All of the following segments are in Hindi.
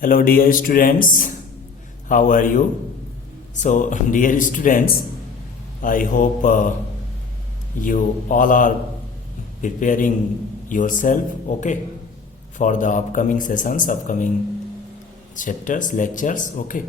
Hello dear students, how are you? So dear students, I hope you all are preparing yourself okay for the upcoming sessions, upcoming chapters, lectures okay.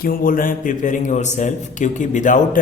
क्यों बोल रहे हैं preparing yourself? क्योंकि without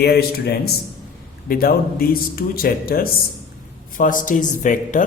dear students, without these two chapters, first is vector,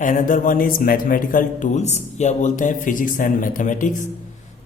another one is mathematical tools या बोलते हैं फिजिक्स एंड मैथमेटिक्स।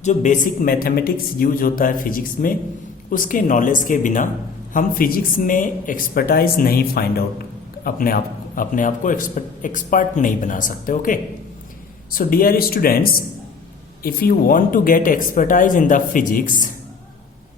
जो बेसिक मैथमेटिक्स यूज होता है फिजिक्स में, उसके नॉलेज के बिना हम फिजिक्स में एक्सपर्टाइज नहीं फाइंड आउट, अपने आप को एक्सपर्ट नहीं बना सकते okay. So dear students, if you want to get expertise in the physics,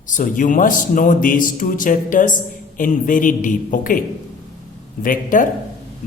so you must know these two chapters in very deep okay. Vector,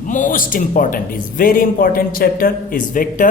most important, is very important chapter is vector,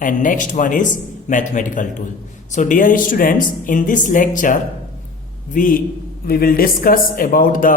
and next one is mathematical tool. So dear students, in this lecture we will discuss about the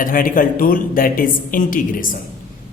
mathematical tool, that is integration.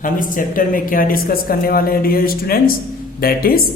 हम इस चैप्टर में क्या डिस्कस करने वाले हैं dear students? That is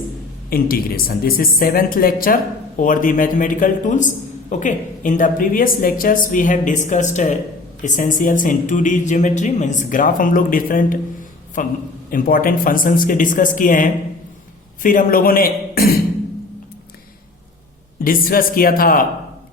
integration. This is 7th lecture over the mathematical tools okay. In the previous lectures we have discussed essentials in 2D geometry, means graph हम लोग डिफरेंट इंपॉर्टेंट फंक्शंस के डिस्कस किए हैं। फिर हम लोगों ने डिस्कस किया था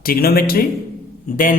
ट्रिग्नोमेट्री, देन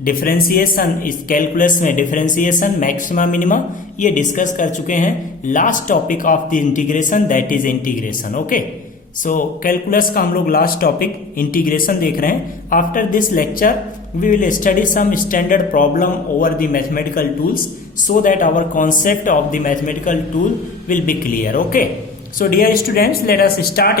डिफरेंशिएशन, इस कैलकुलस में डिफरेंशिएशन, मैक्सिमा, मिनिमा, ये डिस्कस कर चुके हैं। Last topic of the integration that is integration okay. So calculus का हम लोग लास्ट टॉपिक इंटीग्रेशन देख रहे हैं। After this lecture we will study some standard problem over the mathematical tools so that our concept of the mathematical tool will be clear okay. So dear students, let us start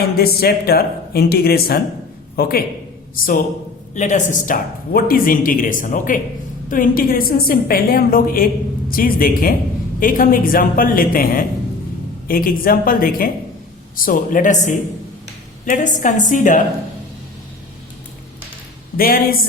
in this chapter integration okay. So let us start, what is integration okay. तो इंटीग्रेशन से पहले हम लोग एक चीज देखें, एक हम एग्जांपल लेते हैं, एक एग्जांपल देखें। सो let us C, let us consider there is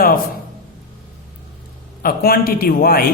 a quantity y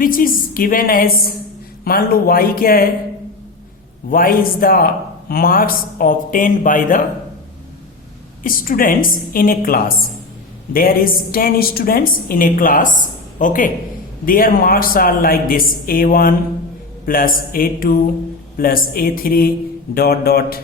which is given as, मान लो y क्या है? y is the marks obtained by the students in a class. There is 10 students in a class okay. Their marks are like this: a1 plus a2 plus a3 dot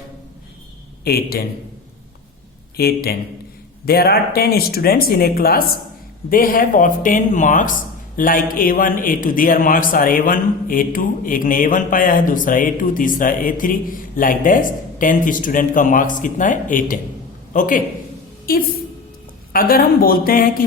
a10. There are 10 students in a class. They have obtained marks like a1 a2. Their marks are a1 a2, एक ने a1 पाया है, दूसरा a2, तीसरा a3, like that 10th student का मार्क्स कितना है? a10 okay. इफ अगर हम बोलते हैं कि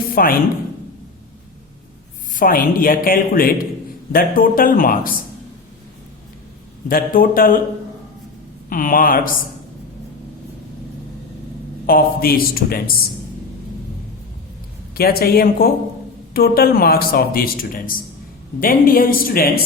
फाइंड या calculate the total marks, the total marks of the students, क्या चाहिए हमको? total marks of the students. Then dear students,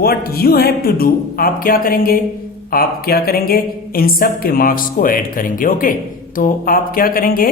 what you have to do, आप क्या करेंगे? इन सब के मार्क्स को ऐड करेंगे ओके। तो आप क्या करेंगे?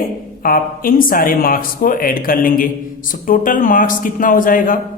आप इन सारे मार्क्स को ऐड कर लेंगे। सो टोटल मार्क्स कितना हो जाएगा?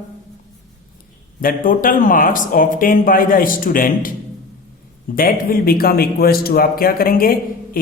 The total marks obtained by the student that will become equals to, आप क्या करेंगे?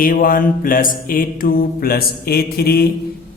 a1 plus a2 plus a3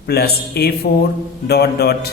plus a4 dot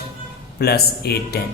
plus a10।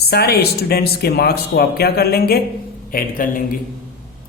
सारे स्टूडेंट्स के मार्क्स को आप क्या कर लेंगे? ऐड कर लेंगे,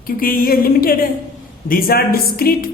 क्योंकि ये लिमिटेड है, दीज आर डिस्क्रीट,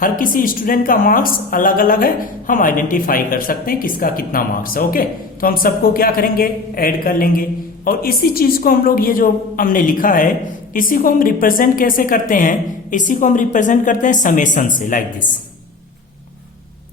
हर किसी स्टूडेंट का मार्क्स अलग अलग है, हम आइडेंटिफाई कर सकते हैं किसका कितना मार्क्स है ओके। तो हम सबको क्या करेंगे? ऐड कर लेंगे। और इसी चीज को हम लोग, ये जो हमने लिखा है, इसी को हम रिप्रेजेंट कैसे करते हैं? इसी को हम रिप्रेजेंट करते हैं समेशन से, लाइक दिस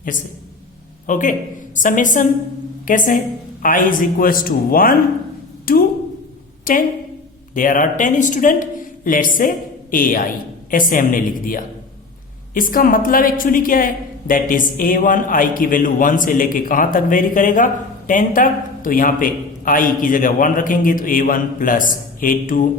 ऐसे ओके। समेशन कैसे? i is equals to 1 to 10. There are 10 student, let's say ai, ऐसे हमने लिख दिया। इसका मतलब एक्चुअली क्या है? दैट इज a1, i की वैल्यू 1 से लेके कहां तक वेरी करेगा? 10 तक। तो यहाँ पे i की जगह 1 रखेंगे, तो a1 plus a2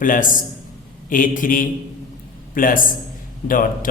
plus a3 plus dot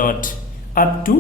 up to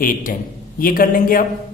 a10, ये कर लेंगे आप।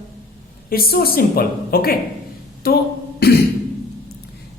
It's so simple okay. तो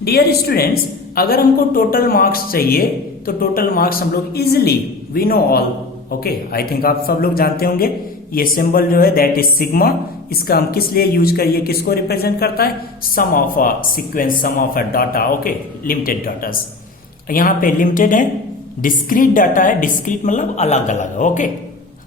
डियर स्टूडेंट्स, अगर हमको टोटल मार्क्स चाहिए तो टोटल मार्क्स हम लोग easily we know all okay I think आप सब लोग जानते होंगे ये सिंबल जो है दैट इज सिग्मा। इसका हम किस लिए यूज करिए, किसको रिप्रेजेंट करता है, sum of a sequence, sum of a data okay, limited datas. यहाँ पे लिमिटेड है, डिस्क्रीट डाटा है, डिस्क्रीट मतलब अलग अलग है ओके,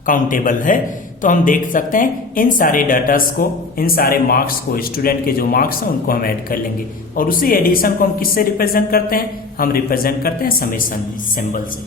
काउंटेबल है। तो हम देख सकते हैं इन सारे डाटास को, इन सारे मार्क्स को, स्टूडेंट के जो मार्क्स हैं उनको हम ऐड कर लेंगे और उसी एडिशन को हम किससे रिप्रेजेंट करते हैं, हम रिप्रेजेंट करते हैं समेशन सिंबल से।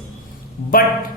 बट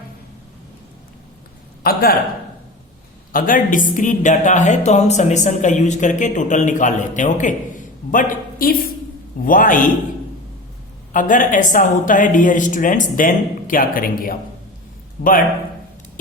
अगर डिस्क्रीट डाटा है तो हम समेशन का यूज करके टोटल निकाल लेते हैं ओके। बट इफ वाई, अगर ऐसा होता है डियर स्टूडेंट्स देन क्या करेंगे आप, but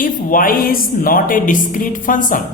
if y is not a discrete function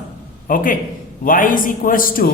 okay, y is equals to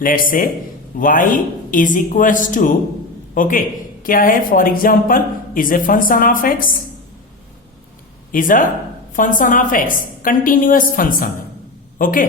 let's say y is equals to okay क्या है, for example is a function of x, is a function of x, continuous function है okay.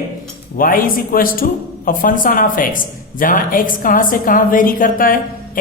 y is equals to a function of x, जहां x कहां से कहां वेरी करता है,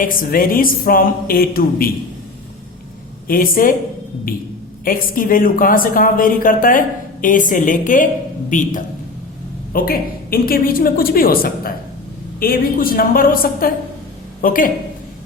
x varies from a to b, a से b, x की वैल्यू कहां से कहां वेरी करता है, a से लेके b तक ओके। इनके बीच में कुछ भी हो सकता है, a भी कुछ नंबर हो सकता है okay.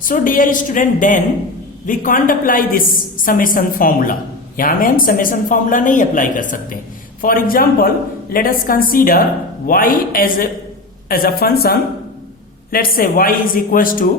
So dear student then we can't apply this summation formula, यहां में हम समेशन फॉर्मूला नहीं अप्लाई कर सकते। For example let us consider y as a function, let's say y is equal to,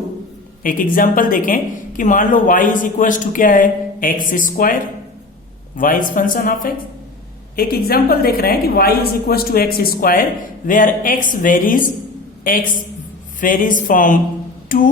एक एग्जाम्पल देखें कि मान लो y इज इक्वल टू क्या है, x square, y is function of x। एक एग्जांपल देख रहे हैं कि y is equals to x square where x varies from 2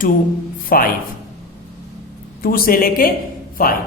to 5, 2 से लेके 5।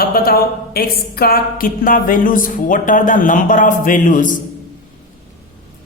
अब बताओ x का कितना values, what are the number of values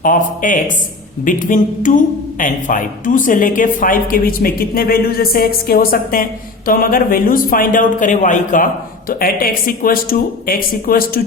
of x between 2 and 5, 2 से लेके 5 के बीच में कितने वैल्यूज ऐसे x के हो सकते हैं। तो हम अगर वैल्यूज फाइंड आउट करें y का, तो at x equals to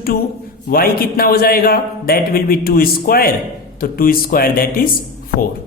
2, y कितना हो जाएगा, दैट विल बी 2 स्क्वायर, तो 2 square that is 4।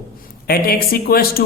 At x equals to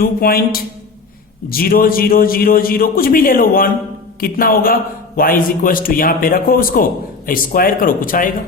2.0000 कुछ भी ले लो 1, कितना होगा, y इज इक्वल्स टू, यहां पे रखो उसको, स्क्वायर करो कुछ आएगा।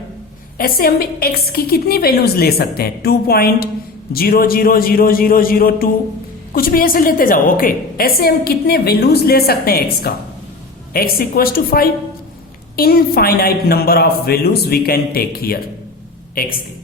ऐसे हम x की कितनी वैल्यूज ले सकते हैं, 2.000002 कुछ भी ऐसे लेते जाओ ओके। ऐसे हम कितने वैल्यूज ले सकते हैं x का, x equals to 5, infinite number of values we can take here x के।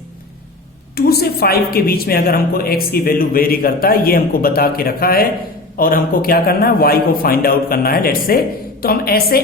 2 से 5 के बीच में अगर हमको x की वैल्यू वेरी करता है, ये हमको बता के रखा है और हमको क्या करना है, y को फाइंड आउट करना है लेट्स से। तो हम ऐसे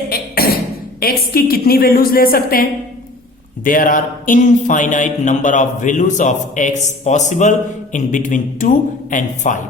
x की कितनी वैल्यूज ले सकते हैं, there are infinite number of values of x possible in between 2 and 5।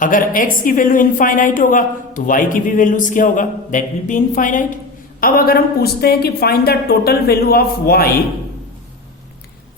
अगर x की वैल्यू इनफाइनाइट होगा तो y की भी वैल्यूज क्या होगा, दैट विल बी इनफाइनाइट। अब अगर हम पूछते हैं कि find the total value of y,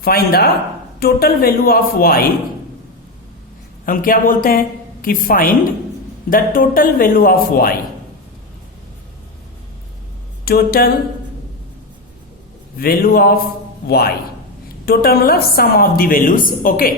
find the total value of y, हम क्या बोलते हैं कि find the total value of y, total value of y, total मतलब sum of the values okay.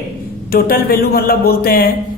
Total value मतलब बोलते हैं,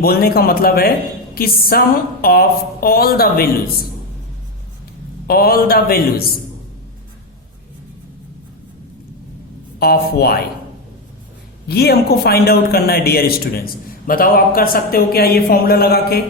बोलने का मतलब है कि sum of all the values of y, ये हमको फाइंड आउट करना है डियर स्टूडेंट्स। बताओ आप कर सकते हो क्या ये फॉर्मूला लगा के,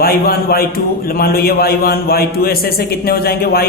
y1 y2, मान लो ये y1 y2 ऐसे कितने हो जाएंगे, y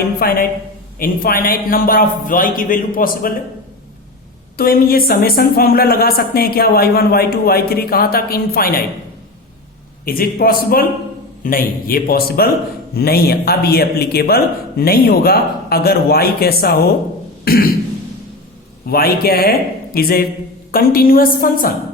infinite number of y की वैल्यू पॉसिबल है। तो हम ये समेशन फॉर्मूला लगा सकते हैं क्या, y1 y2 y3 कहां तक, इनफाइनाइट। इज इट पॉसिबल, नहीं, ये पॉसिबल नहीं है। अब ये एप्लीकेबल नहीं होगा अगर y कैसा हो y क्या है, is a continuous function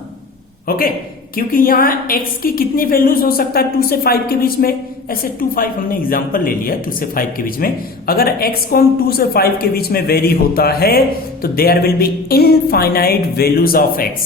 okay, क्योंकि यहां x की कितनी वैल्यूज हो सकता है 2 से 5 के बीच में, ऐसे 2 5 हमने एग्जांपल ले लिया 2 से 5 के बीच में। अगर x को हम 2 से 5 के बीच में वेरी होता है तो there will be infinite values of x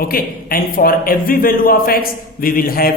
okay, and for every value of x we will have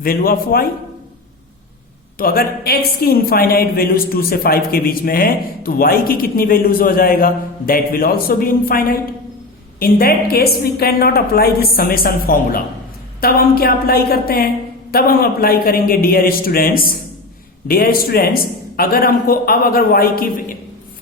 value of y। तो अगर x की इनफाइनाइट वैल्यूज 2 से 5 के बीच में है तो y की कितनी वैल्यूज हो जाएगा, that will also be infinite. In that case we can not apply this summation formula. तब हम क्या अप्लाई करते हैं, तब हम अप्लाई करेंगे डियर स्टूडेंट्स डियर स्टूडेंट्स, अगर हमको अब अगर y की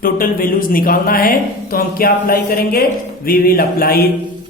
टोटल वैल्यूज निकालना है तो हम क्या अप्लाई करेंगे? We will apply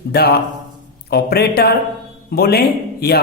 the operator बोले या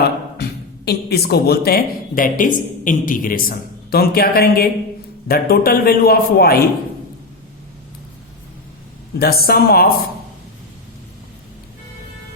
इसको बोलते हैं दैट इज इंटीग्रेशन। तो हम क्या करेंगे? The total value of y, the sum of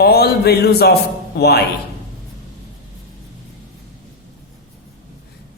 all values of y,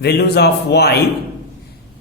values of y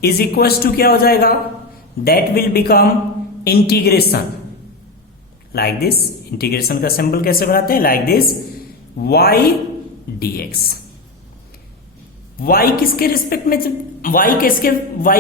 is equal to क्या हो जाएगा? That will become integration like this. Integration का सिंबल कैसे बनाते हैं? Like this, y dx। y किसके रिस्पेक्ट में? y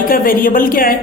का वेरिएबल क्या है?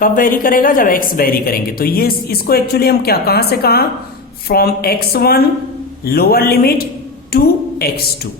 कब वेरी करेगा? जब x वेरी करेंगे। तो ये इसको एक्चुअली हम क्या कहां से कहां? From x1 lower limit to x2,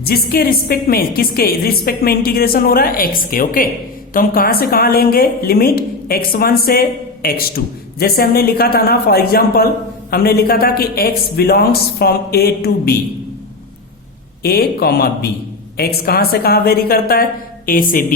जिसके रिस्पेक्ट में, किसके रिस्पेक्ट में इंटीग्रेशन हो रहा है? x के। ओके, तो हम कहां से कहां लेंगे लिमिट? x1 से x2। जैसे हमने लिखा था ना, फॉर एग्जांपल हमने लिखा था कि x belongs from a to b, a comma b। x कहां से कहां वेरी करता है? a से b।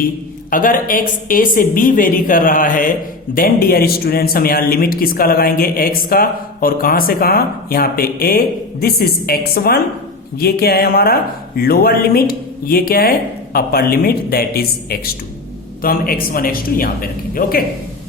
अगर x a से b वेरी कर रहा है देन डियर स्टूडेंट्स हम यहां लिमिट किसका लगाएंगे? x का। और कहां से कहां? यहां पे a, दिस इज x1, ये क्या है हमारा लोअर लिमिट, ये क्या है upper limit, that is x2। तो हम x1 x2 यहां पे रखेंगे। ओके,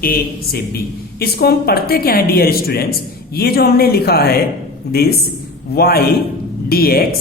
a से b। इसको हम पढ़ते क्या है डियर स्टूडेंट्स? ये जो हमने लिखा है this y dx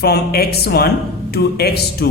from x1 to x2,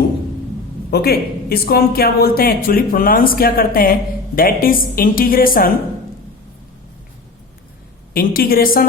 okay, इसको हम क्या बोलते हैं? एक्चुअली प्रोनाउंस क्या करते हैं? That is integration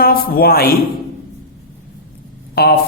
of y of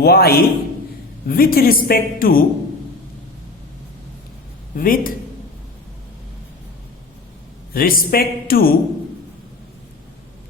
y with respect to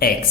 x।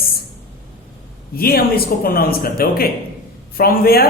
ये हम इसको प्रोनाउंस करते हैं। Okay, from where?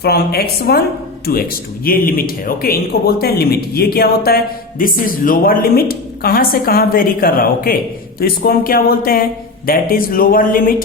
From x1 to x2, ये लिमिट है। ओके, इनको बोलते हैं लिमिट। ये क्या होता है? दिस इज लोअर लिमिट, कहां से कहां वेरी कर रहा है। ओके, तो इसको हम क्या बोलते हैं? That is lower limit,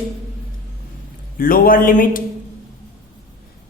lower limit,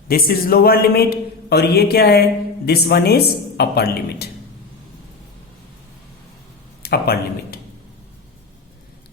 this is lower limit. और ये क्या है? This one is upper limit, upper limit.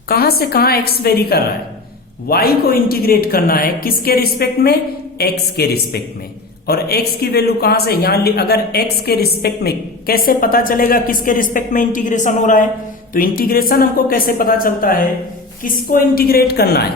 कहां से कहां x वेरी कर रहा है? y को इंटीग्रेट करना है किसके रिस्पेक्ट में? x के रिस्पेक्ट में। और x की वैल्यू कहां से? यहां अगर x के रिस्पेक्ट में, कैसे पता चलेगा किसके रिस्पेक्ट में इंटीग्रेशन हो रहा है? तो इंटीग्रेशन हमको कैसे पता चलता है? किसको इंटीग्रेट करना है?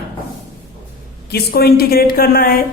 किसको इंटीग्रेट करना है?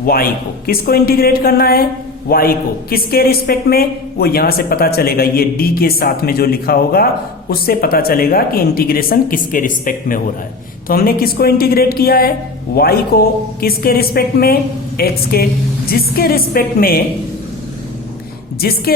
y को। किसको इंटीग्रेट करना है? y को। किसके रिस्पेक्ट में? वो यहां से पता चलेगा, ये d के साथ में जो लिखा होगा उससे पता चलेगा कि इंटीग्रेशन किसके रिस्पेक्ट में हो रहा है। तो हमने किसको इंटीग्रेट किया है? y को। किसके रिस्पेक्ट में? x के। जिसके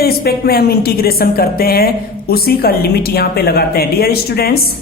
रिस्पेक्ट में हम इंटीग्रेशन करते हैं उसी का लिमिट यहां पे लगाते हैं। डियर स्टूडेंट्स,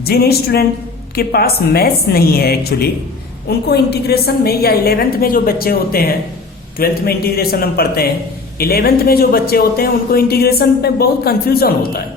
जिन स्टूडेंट के पास मैथ्स नहीं है एक्चुअली, उनको इंटीग्रेशन में, या 11th में जो बच्चे होते हैं, 12th में इंटीग्रेशन हम पढ़ते हैं, 11th में जो बच्चे होते हैं उनको इंटीग्रेशन में बहुत कंफ्यूजन होता है।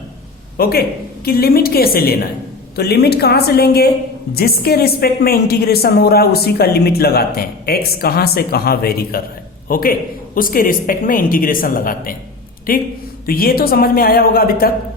ओके, कि लिमिट कैसे लेना है? तो लिमिट कहां से लेंगे? जिसके रिस्पेक्ट में इंटीग्रेशन हो रहा है उसी का लिमिट लगाते हैं। x कहां से कहां वेरी कर रहा है, ओके, उसके रिस्पेक्ट में इंटीग्रेशन लगाते हैं। ठीक, तो ये तो समझ में आया होगा अभी तक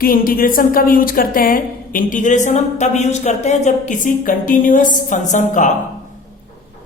कि इंटीग्रेशन कब यूज करते हैं? इंटीग्रेशन हम तब यूज करते हैं जब किसी कंटिन्यूअस फंक्शन का,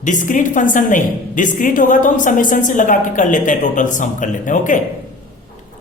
डिस्क्रीट फंक्शन नहीं, डिस्क्रीट होगा तो हम समेशन से लगा के कर लेते हैं, टोटल सम कर लेते हैं। ओके,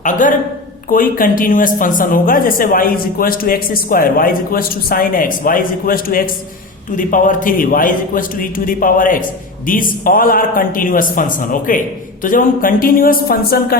अगर कोई कंटिन्यूअस फंक्शन होगा जैसे y is equal to x square, y is equal to sine x, y is equal to x to the power 3, y is equal to e to the power x, these all are continuous function. Okay, तो जब हम कंटिन्यूअस फंक्शन का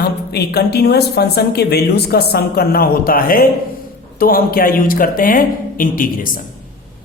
हम कंटिन्यूअस फंक्शन के वैल्यूज का सम करना होता है तो हम क्या यूज करते हैं? इंटीग्रेशन।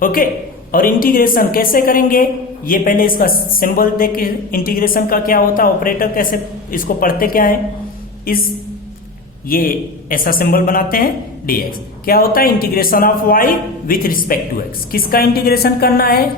ओके, और इंटीग्रेशन कैसे करेंगे? ये पहले इसका सिंबल देखे, इंटीग्रेशन का क्या होता है, ऑपरेटर कैसे, इसको पढ़ते क्या है? ये ऐसा सिंबल बनाते हैं dx। क्या होता है? Integration of y with respect to x। किसका इंटीग्रेशन करना है?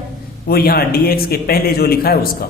वो यहां dx के पहले जो लिखा है उसका।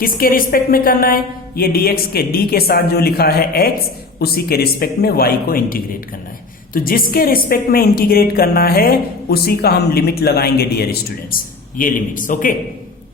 किसके रिस्पेक्ट में करना है? ये dx के d के साथ जो लिखा है x, उसी के रिस्पेक्ट में y को इंटीग्रेट करना है। तो जिसके रिस्पेक्ट में इंटीग्रेट करना है उसी का हम लिमिट लगाएंगे डियर स्टूडेंट्स, ये लिमिट्स। Okay,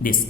this.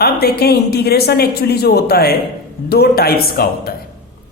अब देखें इंटीग्रेशन एक्चुअली जो होता है दो टाइप्स का होता है।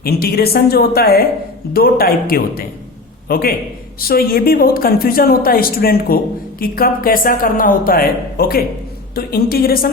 इंटीग्रेशन जो होता है दो टाइप के होते हैं। ओके, सो ये भी बहुत कंफ्यूजन होता है स्टूडेंट को कि कब कैसा करना होता है। ओके, तो इंटीग्रेशन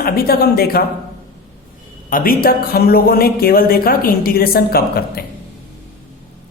अभी तक हम लोगों ने केवल देखा कि इंटीग्रेशन कब करते हैं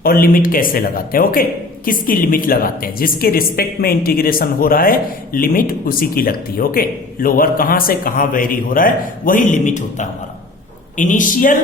और लिमिट कैसे लगाते हैं। ओके, किसकी लिमिट लगाते हैं, जिसके रिस्पेक्ट में इंटीग्रेशन हो रहा है लिमिट उसी की लगती है। ओके, लोअर कहां से कहां वेरी हो रहा है वही लिमिट होता है हमारा। Initial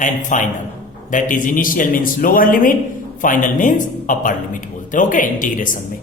and final, that is initial means lower limit, final means upper limit बोलते हैं। ओके, इंटीग्रेशन में।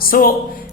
सो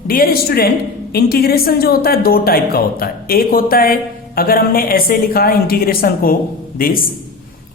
डियर स्टूडेंट, इंटीग्रेशन जो होता है दो टाइप का होता है। एक होता है, अगर हमने ऐसे लिखा है इंटीग्रेशन को, दिस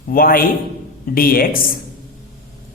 y dx।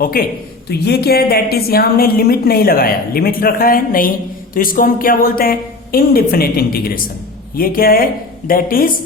ओके, तो ये क्या है, दैट इज यहां हमने लिमिट नहीं लगाया, लिमिट रखा है नहीं, तो इसको हम क्या बोलते हैं, इनडेफिनेट इंटीग्रेशन। ये क्या है, दैट इज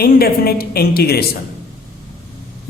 इनडेफिनेट इंटीग्रेशन।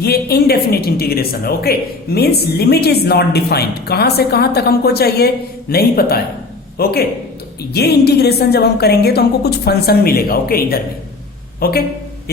ये इनडेफिनेट इंटीग्रेशन है। Okay, means limit is not defined, कहां से कहां तक हमको चाहिए नहीं पता है। ओके, तो ये इंटीग्रेशन जब हम करेंगे तो हमको कुछ फंक्शन मिलेगा। ओके, इधर में। ओके,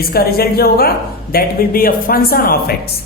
इसका रिजल्ट जो होगा that will be a function of x.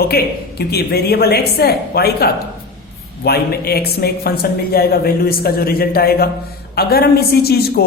Okay, क्योंकि वेरिएबल एक्स है y का, तो y में x में एक फंक्शन मिल जाएगा, वैल्यू इसका जो रिजल्ट आएगा। अगर हम इसी चीज को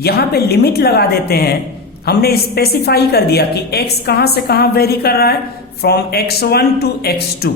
यहां पे लिमिट लगा देते हैं, हमने स्पेसिफाई कर दिया कि x कहां से कहां वेरी कर रहा है, from x1 to x2,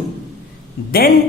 then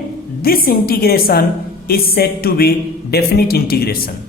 this integration is said to be definite integration.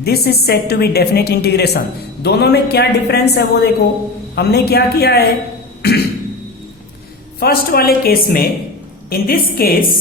This is said to be definite integration. दोनों में क्या डिफरेंस है वो देखो। हमने क्या किया है, फर्स्ट वाले केस में, in this case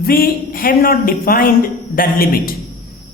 we have not defined the limit,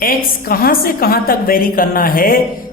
x कहां से कहां तक वेरी करना है।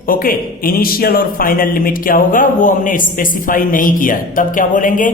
ओके, इनिशियल और फाइनल लिमिट क्या होगा वो हमने स्पेसिफाई नहीं किया है, तब क्या बोलेंगे,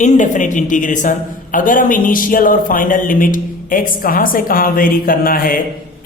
इनडेफिनिट इंटीग्रेशन। अगर हम इनिशियल और फाइनल लिमिट x कहां से कहां वेरी करना है,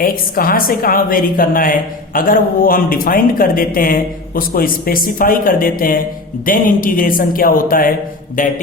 x कहां से कहां वेरी करना है, अगर वो हम डिफाइंड कर देते हैं, उसको स्पेसिफाई कर देते हैं, देन इंटीग्रेशन क्या होता है, that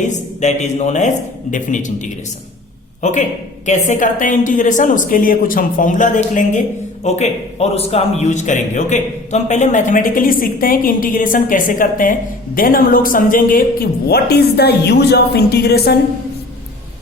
is known as definite integration. Okay, कैसे करते हैं इंटीग्रेशन, उसके लिए कुछ हम फॉर्मूला देख लेंगे। ओके, और उसका हम यूज करेंगे। ओके, तो हम पहले मैथमेटिकली सीखते हैं कि इंटीग्रेशन कैसे करते हैं, देन हम लोग समझेंगे कि what is the use of integration,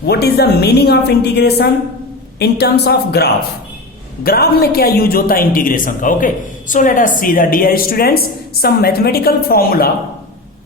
what is the meaning of integration in terms of graph. Graph में क्या यूज होता है इंटीग्रेशन का। Okay, so let us see the dear students some mathematical formula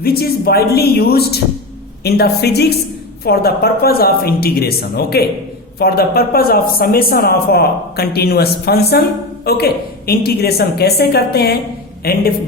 which is widely used in the physics for the purpose of integration. Okay, for the purpose of summation of a continuous function. Okay, integration कैसे करते हैं,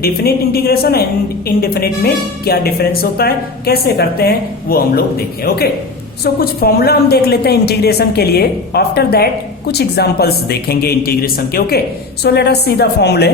डेफिनेट इंटीग्रेशन एंड इनडेफिनेट में क्या डिफरेंस होता है, कैसे करते हैं वो हम लोग देखें। ओके, सो कुछ फॉर्मूला हम देख लेते हैं इंटीग्रेशन के लिए, आफ्टर दैट कुछ एग्जांपल्स देखेंगे इंटीग्रेशन के। Okay, so let us see the formulae.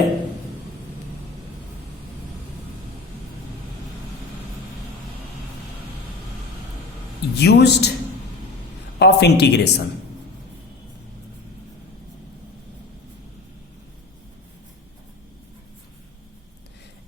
Used of integration.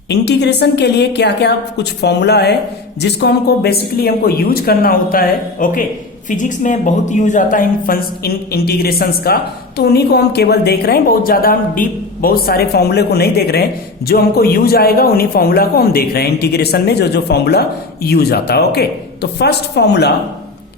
Integration के लिए क्या क्या कुछ फॉर्मूला है जिसको हमको यूज करना होता है। ओके, फिजिक्स में बहुत यूज आता है इन इंटीग्रेशंस का, तो उन्हीं को हम केवल देख रहे हैं, बहुत ज्यादा हम डीप बहुत सारे फॉर्मूले को नहीं देख रहे हैं, जो हमको यूज आएगा उन्हीं फॉर्मूला को हम देख रहे हैं इंटीग्रेशन में, जो फॉर्मूला यूज आता है। ओके, तो first formula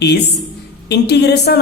is integration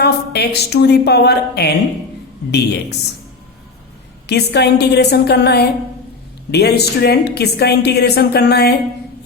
of x to the power n dx। किसका इंटीग्रेशन करना है डियर स्टूडेंट, किसका इंटीग्रेशन करना है,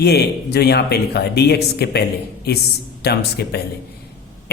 ये जो यहां पे लिखा है dx के पहले, इस टर्म्स के पहले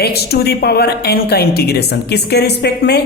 x to the power n का इंटीग्रेशन, किसके रिस्पेक्ट में,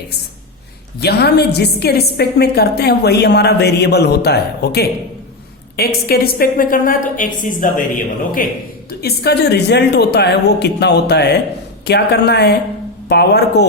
x। यहां में जिसके रिस्पेक्ट में करते हैं वही हमारा वेरिएबल होता है। ओके, x के रिस्पेक्ट में करना है तो x is the variable. Okay, तो इसका जो रिजल्ट होता है वो कितना होता है, क्या करना है, पावर को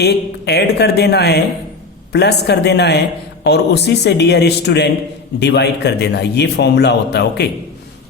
एक ऐड कर देना है, प्लस कर देना है, और उसी से डियर स्टूडेंट डिवाइड कर देना, ये फॉर्मूला होता है। Okay,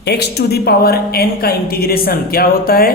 x to the power n का इंटीग्रेशन क्या होता है,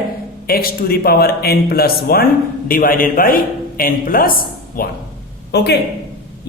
x to the power n plus 1 divided by n plus 1। Okay,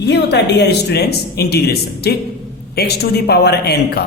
ये होता है डियर स्टूडेंट्स इंटीग्रेशन। ठीक, x to the power n का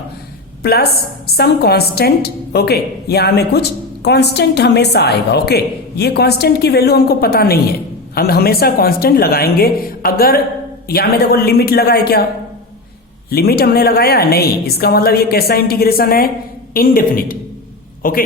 प्लस सम कांस्टेंट। ओके, यहां में कुछ कांस्टेंट हमेशा आएगा। ओके, ये कांस्टेंट की वैल्यू हमको पता नहीं है, हम हमेशा कांस्टेंट लगाएंगे। अगर यहां में देखो लिमिट लगाए, क्या लिमिट हमने लगाया नहीं, इसका मतलब ये कैसा इंटीग्रेशन है, इनडेफिनिट। ओके,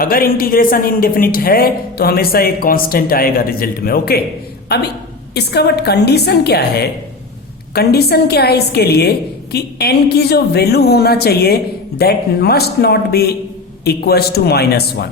अगर इंटीग्रेशन इनडेफिनिट है तो हमेशा एक कांस्टेंट आएगा रिजल्ट में। ओके, अब इसका बट कंडीशन क्या है, कंडीशन क्या है इसके लिए कि n की जो वैल्यू होना चाहिए that must not be equals to -1।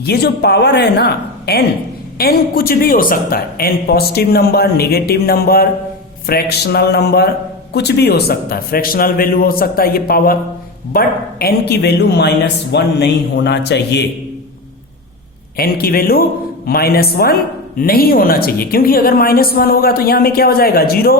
ये जो पावर है ना n कुछ भी हो सकता है, n positive number, negative number, fractional number, कुछ भी हो सकता है, फ्रैक्शनल वैल्यू हो सकता है ये पावर, बट n की वैल्यू -1 नहीं होना चाहिए। n की वैल्यू -1 नहीं होना चाहिए, क्योंकि अगर -1 होगा तो यहां में क्या हो जाएगा, 0,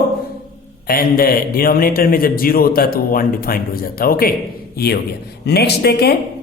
एंड डिनोमिनेटर में जब 0 होता है तो वो अनडिफाइंड हो जाता है। ओके, ये हो गया। नेक्स्ट देखें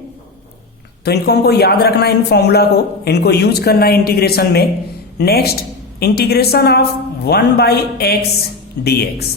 तो इनको हमको याद रखना, इन फॉर्मूला को इनको यूज करना है इंटीग्रेशन में। Next, integration of 1/x dx।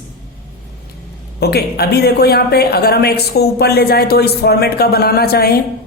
Okay, अभी देखो यहां पे अगर हम x को ऊपर ले जाए तो इस फॉर्मेट का बनाना चाहें,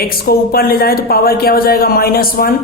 x को ऊपर ले जाए तो पावर क्या हो जाएगा, -1।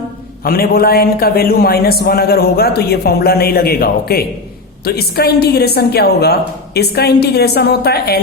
हमने बोला n का वैल्यू -1 अगर होगा तो ये फॉर्मूला नहीं लगेगा। ओके, तो इसका इंटीग्रेशन क्या होगा, इसका इंटीग्रेशन होता है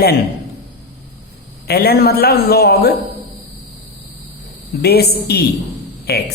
ln मतलब log बेस e x,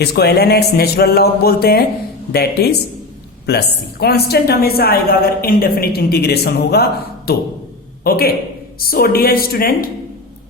इसको ln x नेचुरल लॉग बोलते हैं, दैट इज +c। कांस्टेंट हमेशा आएगा अगर इनडेफिनिट इंटीग्रेशन होगा तो। ओके, सो डियर स्टूडेंट,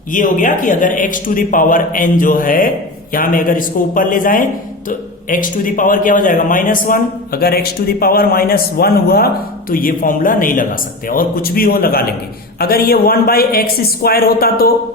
ये हो गया कि अगर x to the power n जो है, यहां में अगर इसको ऊपर ले जाएं तो x टू द पावर क्या हो जाएगा, -1। अगर x टू द पावर -1 हुआ तो ये फॉर्मूला नहीं लगा सकते, और कुछ भी हो लगा लेंगे। अगर ये 1/x² होता तो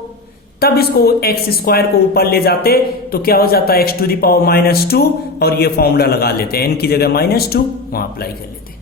तब इसको x² को ऊपर ले जाते तो क्या हो जाता है, x टू द पावर -2, और ये फॉर्मूला लगा लेते हैं, n की जगह -2 वहां अप्लाई कर लेते।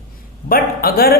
बट अगर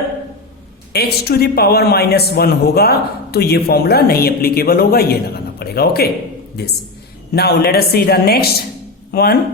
x टू द पावर -1 होगा तो ये फॉर्मूला नहीं एप्लीकेबल होगा, ये लगाना पड़ेगा। Okay, this now let us see the next one,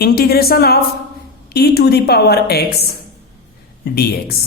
integration of e to the power x dx।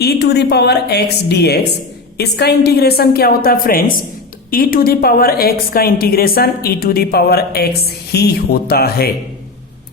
e to the power x dx, इसका इंटीग्रेशन क्या होता है फ्रेंड्स, तो e to the power x का integration e to the power x ही होता है,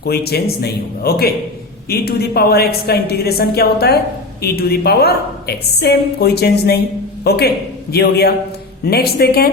कोई चेंज नहीं होगा। Okay, e to the power x का इंटीग्रेशन क्या होता है, e to the power x, same, कोई चेंज नहीं। ओके, ये हो गया। नेक्स्ट देखें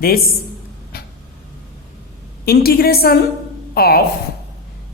this integration of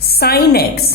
sine x,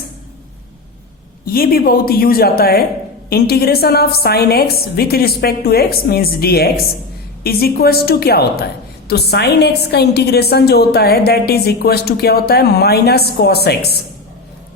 ये भी बहुत यूज आता है। Integration of sine x with respect to x means dx is equal to क्या होता है, तो साइन x का इंटीग्रेशन जो होता है दैट इज इक्वल टू क्या होता है,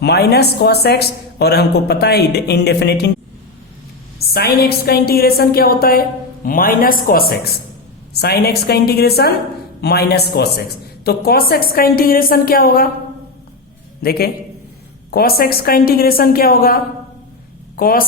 -cos x, और हमको पता है इंडेफिनिट साइन x का इंटीग्रेशन क्या होता है, -cos x, साइन x का इंटीग्रेशन -cos x। तो cos x का इंटीग्रेशन क्या होगा, देखें cos x का इंटीग्रेशन क्या होगा, cos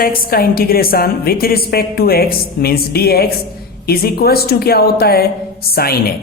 x का integration with respect to x means dx is equal to क्या होता है, sin x।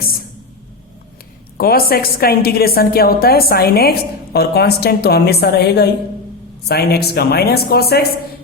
cos x का इंटीग्रेशन क्या होता है, sin x, और कांस्टेंट तो हमेशा रहेगा ही, sin x का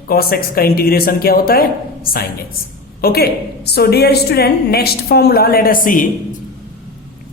cos x का इंटीग्रेशन क्या होता है, sin x। Okay, so dear student, next formula let us see.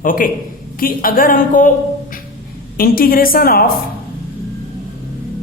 Okay, कि अगर हमको इंटीग्रेशन ऑफ,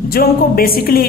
जो हमको बेसिकली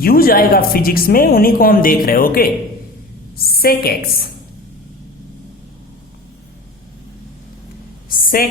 यूज आएगा फिजिक्स में उन्हीं को हम देख रहे हैं। Okay, sec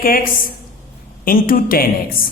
x into 10x,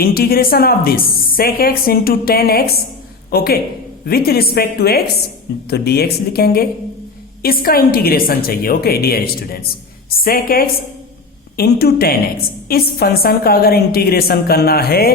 integration of this sec x into 10x, okay, with respect to x तो dx लिखेंगे, इसका इंटीग्रेशन चाहिए। Okay dear students, sec x into 10x, इस फंक्शन का अगर इंटीग्रेशन करना है,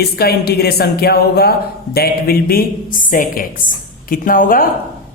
इसका इंटीग्रेशन क्या होगा, that will B sec x। कितना होगा,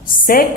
sec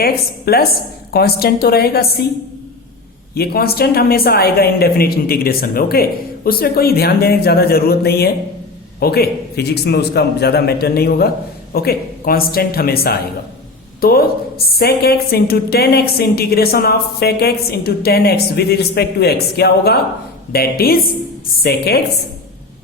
x प्लस कांस्टेंट तो रहेगा c, ये कांस्टेंट हमेशा आएगा इनडेफिनिट इंटीग्रेशन में। ओके, उसमें कोई ध्यान देने की ज्यादा जरूरत नहीं है। ओके, फिजिक्स में उसका ज्यादा मैटर नहीं होगा। ओके, कांस्टेंट हमेशा आएगा। तो sec x into 10x integration of sec x into 10x with respect to x क्या होगा, that is sec x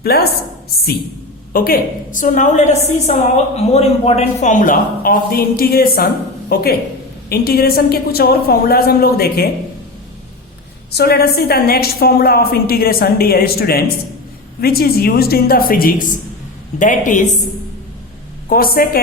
plus c। Okay, so now let us see some more important formula of the integration. Okay, integration के कुछ और formulas हम लोग देखें. So let us see the next formula of integration, dear students, which is used in the physics, that is cosec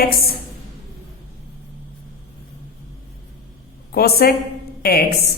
x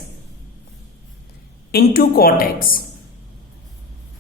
into cot x.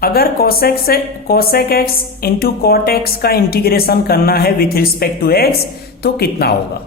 अगर cosec x into cot x का इंटीग्रेशन करना है विथ रिस्पेक्ट टू x तो कितना होगा?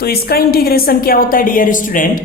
तो इसका इंटीग्रेशन क्या होता है dear student?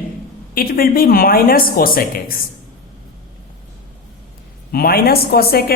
It will be minus cosec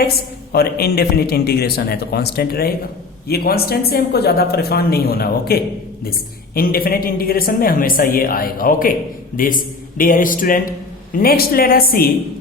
x और इनडेफिनिट इंटीग्रेशन है तो कांस्टेंट रहेगा. ये कांस्टेंट से हमको ज्यादा परेशान नहीं होना. ओके, दिस इनडेफिनिट इंटीग्रेशन में हमेशा ये आएगा. Okay, this dear student. Next let us see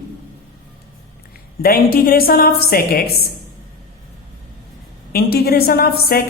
the integration of sec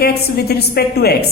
x with respect to x.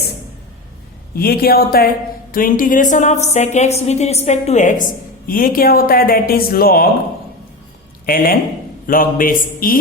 ये क्या होता है? तो integration of sec x with respect to x ये क्या होता है? That is log ln log base e.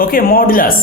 Okay, modulus,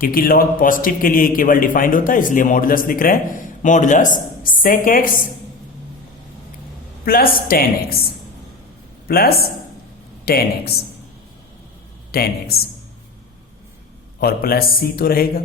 क्योंकि log पॉजिटिव के लिए केवल डिफाइंड होता है इसलिए मॉडुलस लिख रहे हैं. Modulus sec x plus 10x और प्लस c तो रहेगा.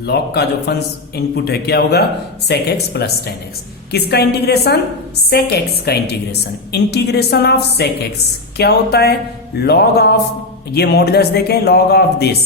लॉग का जो फंक्शन इनपुट है क्या होगा? sec x plus 10x. किसका इंटीग्रेशन? sec x का integration. Integration of sec x क्या होता है? लॉग ऑफ, ये मॉडुलस देखें, लॉग ऑफ दिस.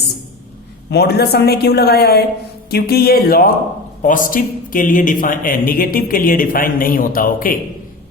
मॉडुलस हमने क्यों लगाया है? क्योंकि ये लॉग पॉजिटिव के लिए डिफाइन, नेगेटिव के लिए डिफाइन नहीं होता. ओके,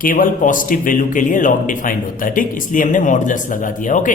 केवल पॉजिटिव वैल्यू के लिए लॉग डिफाइंड होता है. ठीक, इसलिए हमने मॉडुलस लगा दिया. Okay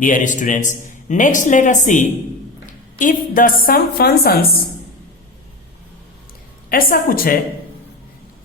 dear students, next let us see if the some functions, ऐसा कुछ है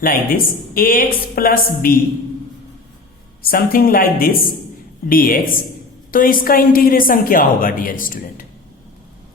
like this ax plus b something like this dx, तो इसका इंटीग्रेशन क्या होगा डियर स्टूडेंट?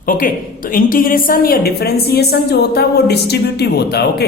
ओके, तो इंटीग्रेशन या डिफरेंशिएशन जो होता है वो डिस्ट्रीब्यूटिव होता है. Okay,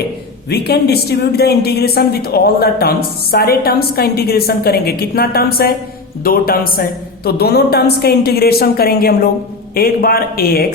we can distribute the integration with all the terms. सारे टर्म्स का इंटीग्रेशन करेंगे. कितना टर्म्स है? 2 टर्म्स है, तो दोनों टर्म्स का इंटीग्रेशन करेंगे हम लोग. एक बार ax,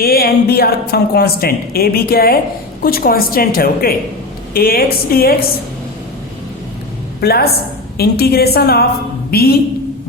a and b are from constant. a b क्या है? कुछ कांस्टेंट है. Okay, ax dx plus integration of b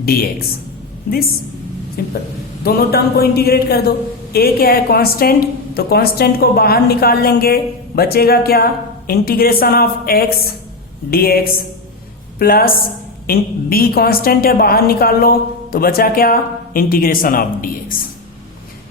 dx. This simple. दोनों टर्म को इंटीग्रेट कर दो. a क्या है? कांस्टेंट, तो कांस्टेंट को बाहर निकाल लेंगे. बचेगा क्या? Integration of x dx plus b constant है, बाहर निकाल लो तो बचा क्या? Integration of dx.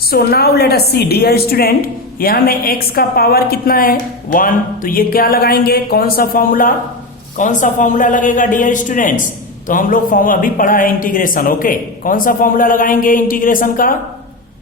So now let us see dear student, यहां में x का पावर कितना है? 1. तो ये क्या लगाएंगे? कौन सा फॉर्मूला लगेगा डियर स्टूडेंट्स? तो हम लोग फॉर्मूला अभी पढ़ा है इंटीग्रेशन. ओके, कौन सा फॉर्मूला लगाएंगे इंटीग्रेशन का?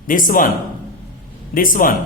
दिस वन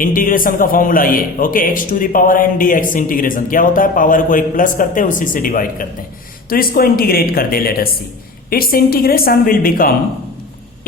इंटीग्रेशन का फॉर्मूला ये. Okay, x to the power n dx integration क्या होता है? पावर को एक प्लस करते हैं, उसी से डिवाइड करते हैं. तो इसको इंटीग्रेट कर दे. Let us see its integration will become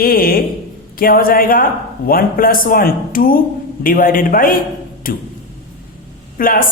a क्या हो जाएगा? 1 plus 1 2 divided by 2 plus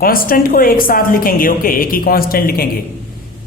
constant को एक साथ लिखेंगे. ओके, एक ही कांस्टेंट लिखेंगे.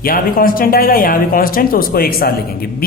यहां भी कांस्टेंट आएगा, यहां भी कांस्टेंट, तो उसको एक साथ लिखेंगे. b,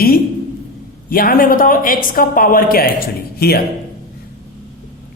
यहां में बताओ x का पावर क्या है? एक्चुअली हियर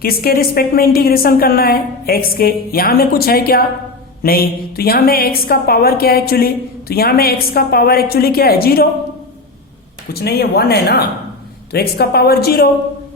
किसके रिस्पेक्ट में इंटीग्रेशन करना है? x के. यहां में कुछ है क्या? नहीं. तो यहां में x का पावर क्या है एक्चुअली? तो यहां में x का पावर एक्चुअली क्या है? 0. कुछ नहीं है, 1 है ना. तो x का पावर 0,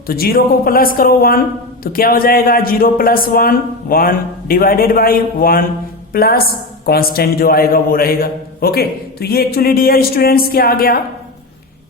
तो 0 को प्लस करो 1, तो क्या हो जाएगा? 0 plus 1 divided by 1 plus constant जो आएगा वो रहेगा. ओके, तो ये एक्चुअली डियर स्टूडेंट्स क्या आ गया?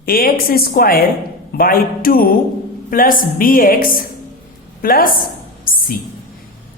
ax square by 2 plus bx plus c.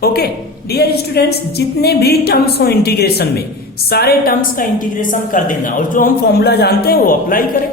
Okay dear students, जितने भी टर्म्स हो इंटीग्रेशन में, सारे टर्म्स का इंटीग्रेशन कर देना और जो हम फॉर्मूला जानते हैं वो अप्लाई करें.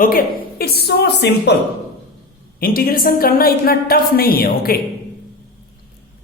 Okay, it's so simple. Integration करना इतना टफ नहीं है. ओके,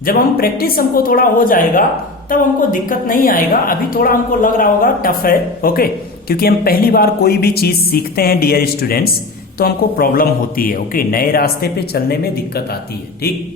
जब हम प्रैक्टिस हमको थोड़ा हो जाएगा तब हमको दिक्कत नहीं आएगा. अभी थोड़ा हमको लग रहा होगा टफ है. ओके, क्योंकि हम पहली बार कोई भी चीज सीखते हैं डियर स्टूडेंट्स, तो हमको प्रॉब्लम होती है. ओके, नए रास्ते पे चलने में दिक्कत आती है. ठीक,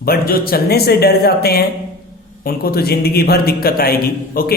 बट जो चलने से डर जाते हैं उनको तो जिंदगी भर दिक्कत आएगी. ओके,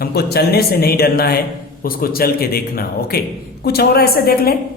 हमको चलने से नहीं डरना है, उसको चल के देखना. ओके, कुछ और ऐसे देख लें,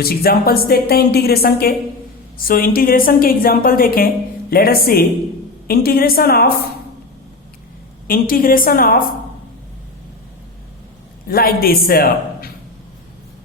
कुछ एग्जांपल्स देखते हैं इंटीग्रेशन के। सो इंटीग्रेशन के एग्जांपल देखें। Let us see integration of like this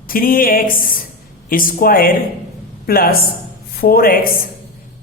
3x square plus 4x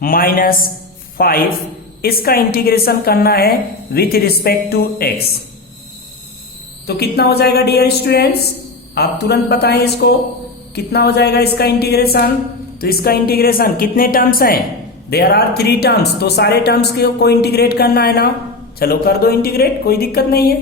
minus 5, इसका इंटीग्रेशन करना है विथ रिस्पेक्ट टू x। तो कितना हो जाएगा डियर स्टूडेंट्स, आप तुरंत बताएं इसको, कितना हो जाएगा इसका इंटीग्रेशन। तो इसका इंटीग्रेशन कितने टर्म्स हैं, देयर आर 3 टर्म्स, तो सारे टर्म्स को इंटीग्रेट करना है ना। चलो कर दो इंटीग्रेट, कोई दिक्कत नहीं है,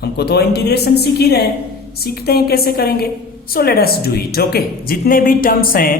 हमको तो इंटीग्रेशन सीख ही रहे हैं, सीखते हैं कैसे करेंगे। सो let us do it. Okay, जितने भी टर्म्स हैं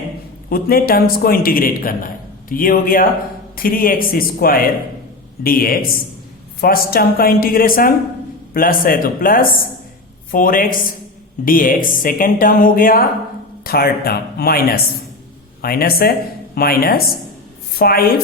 उतने टर्म्स को इंटीग्रेट करना है। तो ये हो गया 3x square dx, first term का इंटीग्रेशन, प्लस है तो plus 4x dx, second term हो गया, थर्ड टर्म माइनस है माइनस 5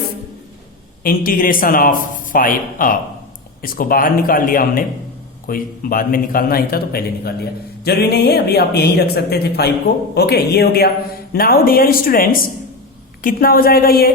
इंटीग्रेशन ऑफ 5 इसको बाहर निकाल लिया हमने, कोई बाद में निकालना ही था तो पहले निकाल लिया, जरूरी नहीं है, अभी आप यहीं रख सकते थे 5 को। ओके, ये हो गया। नाउ डियर स्टूडेंट्स कितना हो जाएगा ये,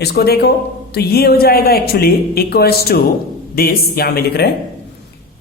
इसको देखो, तो ये हो जाएगा एक्चुअली इक्वल्स टू दिस, यहां में लिख रहे हैं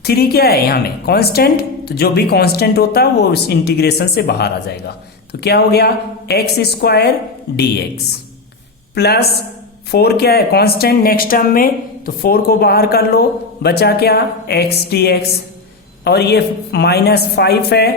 3 क्या है यहां में कांस्टेंट, तो जो भी कांस्टेंट होता है वो उस इंटीग्रेशन से बाहर आ जाएगा। तो क्या हो गया x स्क्वायर dx प्लस 4 क्या है कांस्टेंट नेक्स्ट टर्म में, तो 4 को बाहर कर लो, बचा क्या x dx, और ये माइनस 5 है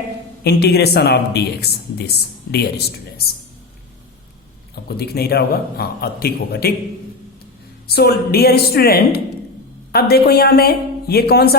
integration of dx this. Dear students आपको दिख नहीं रहा होगा, हाँ अब ठीक होगा, ठीक। सो डियर स्टूडेंट अब देखो यहां में ये कौन सा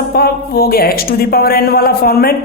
हो गया x to the power n वाला फॉर्मेट,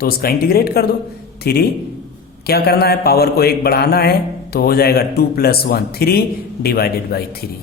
तो उसका इंटीग्रेट कर दो। 3 क्या करना है, पावर को 1 बढ़ाना है, तो हो जाएगा 2 + 1 3 डिवाइडेड बाई 3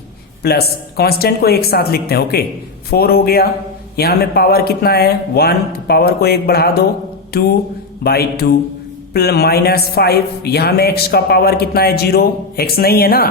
प्लस कांस्टेंट को एक साथ लिखते हैं। ओके, 4 हो गया, यहां में पावर कितना है 1, तो पावर को 1 बढ़ा दो 2/2 माइनस 5, यहां में x का पावर कितना है 0, x नहीं है ना,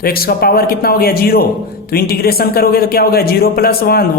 तो x का पावर कितना हो गया 0, तो इंटीग्रेशन करोगे तो क्या होगा 0 + 1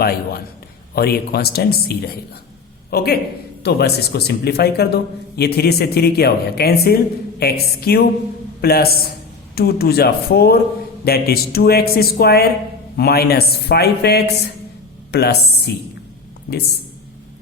1/1, और ये कांस्टेंट c रहेगा। ओके, तो बस इसको सिंप्लीफाई कर दो, ये 3 से 3 क्या हो गया कैंसिल, x³ प्लस 2 2 जा 4 that is 2x square minus 5x plus c, this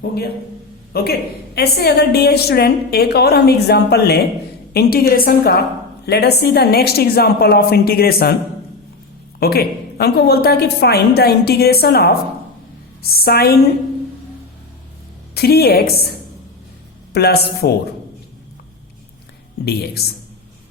हो गया। ओके, ऐसे अगर डियर स्टूडेंट एक और हम एग्जांपल लें इंटीग्रेशन का, late us see the next example of integration. Okay, हमको बोलता है कि find the integration of sign 3x plus 4 dx,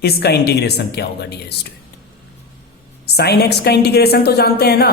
इसका इंटीग्रेशन क्या होगा डियर स्टूडेंट। साइन x का इंटीग्रेशन तो जानते हैं ना,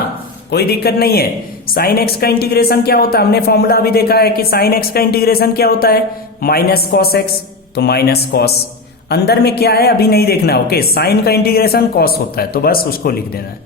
कोई दिक्कत नहीं है। साइन x का इंटीग्रेशन क्या होता है, हमने फॉर्मूला भी देखा है कि साइन x का इंटीग्रेशन क्या होता है माइनस कॉस x, तो माइनस कॉस, अंदर में क्या है अभी नहीं देखना। ओके, साइन का इंटीग्रेशन कॉस होता है, तो बस उसको लिख देना है।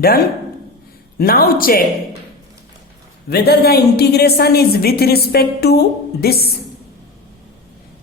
Done. Now check whether the integration is with respect to this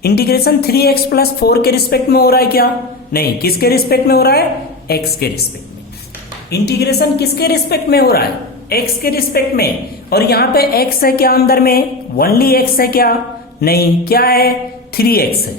integration 3x plus 4 के रिस्पेक्ट में हो रहा है क्या, नहीं, किसके रिस्पेक्ट में हो रहा है x के रिस्पेक्ट में। इंटीग्रेशन किसके रिस्पेक्ट में हो रहा है x के रिस्पेक्ट में, और यहां पे x है क्या अंदर में, ओनली x है क्या, नहीं, क्या है 3x है।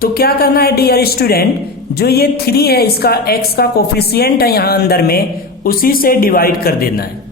तो क्या करना है डियर स्टूडेंट, जो ये 3 है इसका x का कोफिशिएंट है यहां अंदर में, उसी से डिवाइड कर देना है,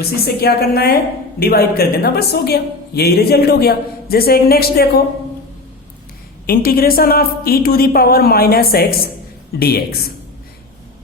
उसी से क्या करना है डिवाइड कर देना, बस हो गया, यही रिजल्ट हो गया। जैसे एक नेक्स्ट देखो, integration of e to the power minus x dx,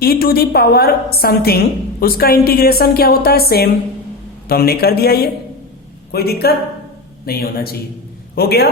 e to the power something, उसका इंटीग्रेशन क्या होता है सेम, तो हमने कर दिया, ये कोई दिक्कत नहीं होना चाहिए, हो गया।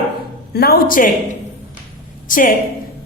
Now check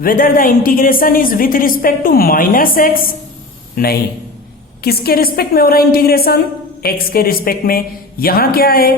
whether the integration is with respect to minus x, नहीं, किसके रिस्पेक्ट में हो रहा है इंटीग्रेशन, x के रिस्पेक्ट में। यहां क्या है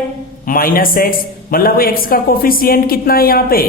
माइनस x, मतलब x का कोफिशिएंट कितना है यहां पे,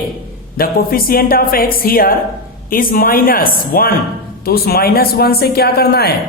the coefficient of x here is -1, तो उस -1 से क्या करना है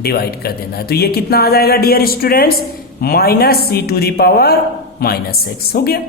डिवाइड कर देना है, तो ये कितना आ जाएगा dear students -c to the power -x, हो गया।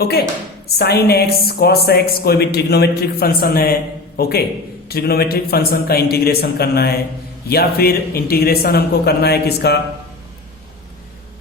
Okay, sine x cos x कोई भी ट्रिग्नोमेट्रिक फंक्शन है, ओके, ट्रिग्नोमेट्रिक फंक्शन का इंटीग्रेशन करना है, या फिर इंटीग्रेशन हमको करना है किसका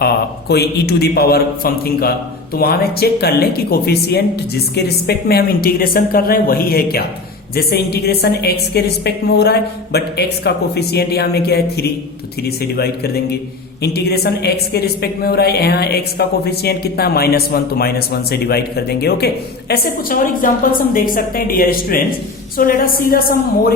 कोई ई टू दी पावर समथिंग का, तो वहां में चेक कर लें कि कोफिशिएंट जिसके रिस्पेक्ट में हम इंटीग्रेशन कर रहे हैं वही है क्या। जैसे इंटीग्रेशन x के रिस्पेक्ट में हो रहा है, बट x का कोफिशिएंट यहाँ में क्या है 3, तो 3 से डिवाइड कर देंगे। इंटीग्रेशन x के रिस्पेक्ट में हो रहा है, यहाँ x का कोफिशिएंट कितना है -1, तो -1 से डिवाइड कर देंगे। ओके, ऐसे कुछ और एग्जांपल्स हम देख सकते हैं dear students. So let us see the some more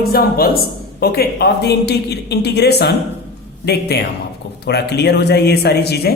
examples okay of the integration. देखते हैं हम, आपको थोड़ा क्लियर हो जाए ये सारी चीजें।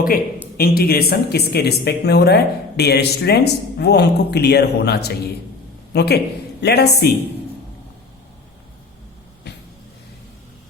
ओके, इंटीग्रेशन किसके रिस्पेक्ट में हो रहा है डियर स्टूडेंट्स, वो हमको क्लियर होना चाहिए। Okay, let us see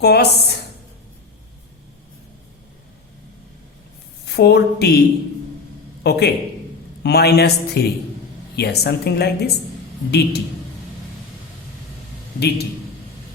cos 4t okay -3, yes, something like this, dt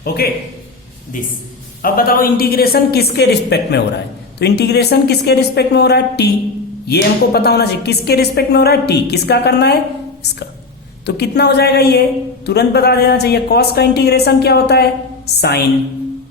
okay this. अब बताओ इंटीग्रेशन किसके रिस्पेक्ट में हो रहा है, तो इंटीग्रेशन किसके रिस्पेक्ट में हो रहा है t, ये हमको पता होना चाहिए किसके रिस्पेक्ट में हो रहा है t, किसका करना है इसका, तो कितना हो जाएगा ये तुरंत बता देना चाहिए। cos का इंटीग्रेशन क्या होता है साइन,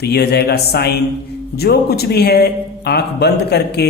तो ये हो जाएगा साइन, जो कुछ भी है आंख बंद करके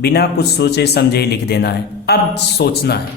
बिना कुछ सोचे समझे लिख देना है। अब सोचना है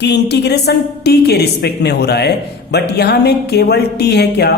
कि इंटीग्रेशन t के रिस्पेक्ट में हो रहा है, बट यहां में केवल t है क्या,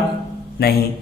नहीं,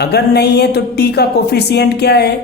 अगर नहीं है तो t का कोफिशिएंट क्या है,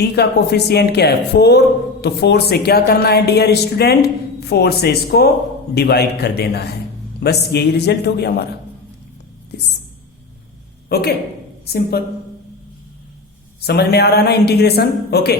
t का कोफिशिएंट क्या है 4, तो 4 से क्या करना है डियर स्टूडेंट, 4 से इसको डिवाइड कर देना है, बस यही रिजल्ट हो गया हमारा दिस। ओके, सिंपल, समझ में आ रहा ना इंटीग्रेशन। ओके,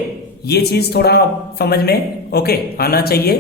ये चीज थोड़ा समझ में ओके आना चाहिए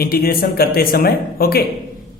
इंटीग्रेशन करते समय। ओके,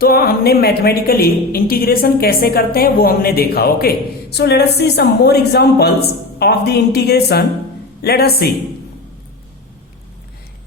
तो हमने मैथमेटिकली इंटीग्रेशन कैसे करते हैं वो हमने देखा। Okay, so let us see some more examples of the integration. Let us see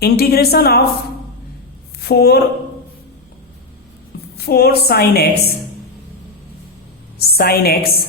integration of 4 sin x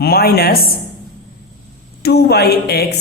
minus 2x,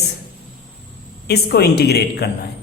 इसको इंटीग्रेट करना है,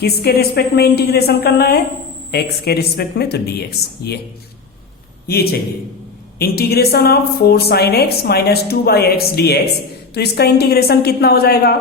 किसके रिस्पेक्ट में इंटीग्रेशन करना है x के रिस्पेक्ट में, तो dx, ये चाहिए integration of 4 sin x minus 2x dx। तो इसका इंटीग्रेशन कितना हो जाएगा,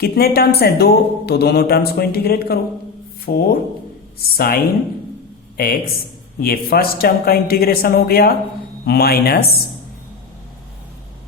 कितने टर्म्स हैं 2, तो दोनों टर्म्स को इंटीग्रेट करो, 4 sin x, ये फर्स्ट टर्म का इंटीग्रेशन हो गया, माइनस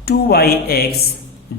2yx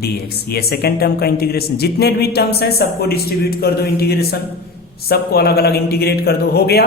dx, ये सेकेंड टर्म का इंटीग्रेशन। जितने भी टर्म्स हैं सबको डिस्ट्रीब्यूट कर दो, इंटीग्रेशन सबको अलग अलग इंटीग्रेट कर दो, हो गया।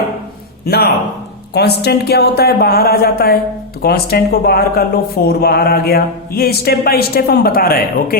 नाउ कांस्टेंट क्या होता है, बाहर आ जाता है, तो कांस्टेंट को बाहर कर लो, 4 बाहर आ गया। ये स्टेप बाय स्टेप हम बता रहे हैं। ओके,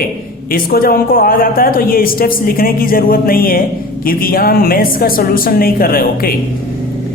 इसको जब हमको आ जाता है तो ये स्टेप्स लिखने की जरूरत नहीं है, क्योंकि यहां हम मैथ्स का सोल्यूशन नहीं कर रहे। ओके,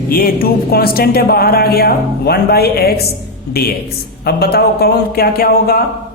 ये 2 कांस्टेंट है, बाहर आ गया 1/x dx। अब बताओ कौन क्या क्या होगा,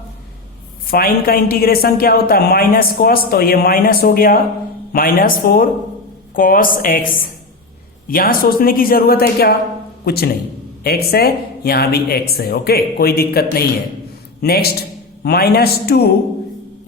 फाइन का इंटीग्रेशन क्या होता है माइनस कॉस, तो ये माइनस हो गया -4 cos x। यहां सोचने की जरूरत है क्या, कुछ नहीं, x है, यहां भी x है। ओके, कोई दिक्कत नहीं है। नेक्स्ट -2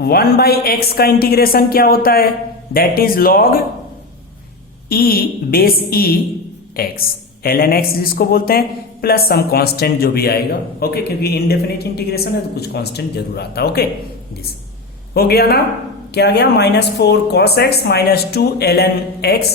1/x का इंटीग्रेशन क्या होता है, that is log e base e x, ln x जिसको बोलते हैं, प्लस सम कांस्टेंट जो भी आएगा। ओके, क्योंकि इनडेफिनिट इंटीग्रेशन है तो कुछ कांस्टेंट जरूर आता है। ओके, दिस हो गया ना, क्या गया -4 cos x minus 2 ln x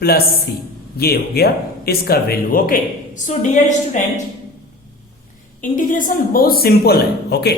plus c, ये हो गया इसका value. Okay, so dear student integration बहुत सिंपल है। ओके,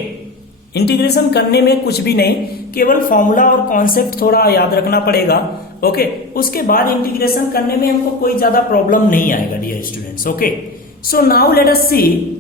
इंटीग्रेशन करने में कुछ भी नहीं, केवल फॉर्मूला और कॉन्सेप्ट थोड़ा याद रखना पड़ेगा। ओके, उसके बाद इंटीग्रेशन करने में हमको कोई ज्यादा प्रॉब्लम नहीं आएगा dear students. Okay, so now let us see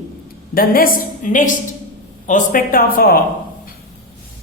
the next aspect of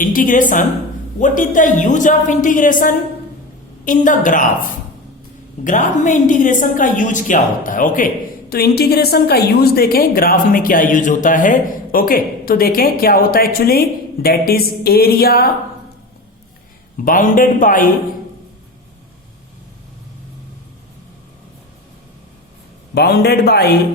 integration. What is the use of integration in the graph? Graph में इंटीग्रेशन का यूज क्या होता है। ओके, तो इंटीग्रेशन का यूज देखें ग्राफ में क्या यूज होता है। ओके, तो देखें क्या होता है actually, that is area bounded bye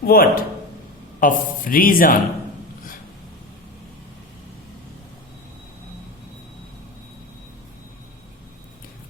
what of region,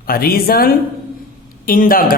a region in the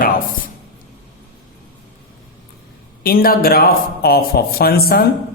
graph of a function,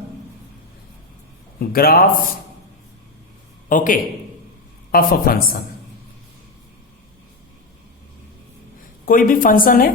graph okay of a function, कोई भी फंक्शन है,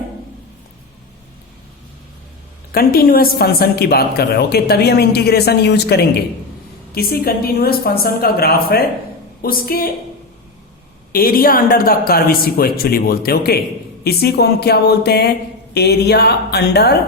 कंटिन्यूअस फंक्शन की बात कर रहे हैं, ओके, तभी हम इंटीग्रेशन यूज करेंगे। किसी कंटिन्यूअस फंक्शन का ग्राफ है, उसके एरिया अंडर द कर्व, इसी को एक्चुअली बोलते हैं, ओके, इसी को हम क्या बोलते हैं, एरिया अंडर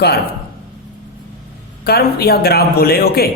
कर्व, कर्व या ग्राफ बोले, ओके,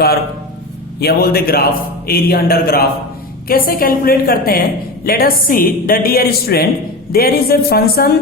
कर्व या बोलते ग्राफ, एरिया अंडर ग्राफ। कैसे कैलकुलेट करते हैं, let us see the dear student, there is a function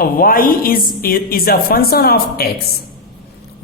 y is a function of x।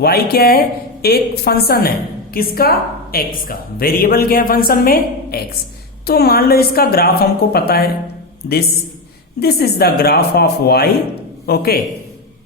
y क्या है, एक फंक्शन है, किसका, x का, वेरिएबल क्या है फंक्शन में, x। तो मान लो इसका ग्राफ हमको पता है, this is the graph of y, okay,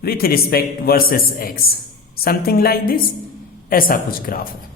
with respect versus x, something like this, ऐसा कुछ ग्राफ है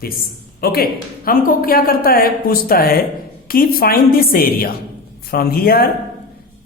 दिस, ओके। हमको क्या करता है, पूछता है कि find this area from here,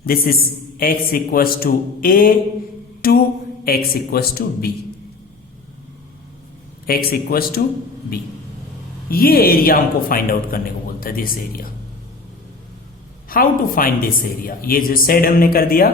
this is x equals to a to x equals to b, x equals to b, ये एरिया हमको फाइंड आउट करने को बोलता है, this area. How to find this area, ये जो सेड हमने कर दिया,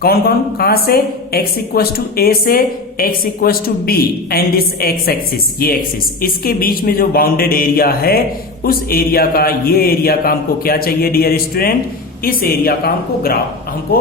कौन कौन, कहां से, x इक्वल्स टू a से x equals to b and this x axis, ये एक्सिस, इसके बीच में जो बाउंडेड एरिया है, उस एरिया का, ये एरिया का हमको क्या चाहिए डियर स्टूडेंट, इस एरिया का हमको ग्राफ, हमको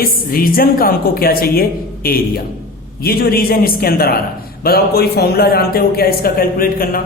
इस रीजन का हमको क्या चाहिए, एरिया। ये जो रीजन इसके अंदर आ रहा है, बताओ कोई फॉर्मूला जानते हो क्या इसका कैलकुलेट करना?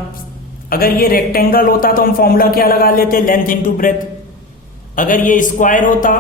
अगर ये रेक्टेंगल होता तो हम फॉर्मूला क्या लगा लेते, लेंथ इंटू ब्रेथ। अगर ये स्क्वायर होता,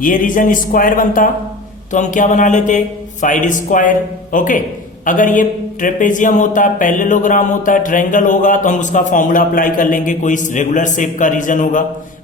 ये रीजन स्क्वायर बनता, तो हम क्या बना लेते, साइड स्क्वायर, ओके। अगर ये ट्रेपेजियम होता, पैरेललोग्राम होता, ट्रायंगल होगा, तो हम उसका फॉर्मूला अप्लाई कर लेंगे, कोई रेगुलर शेप का रीजन होगा।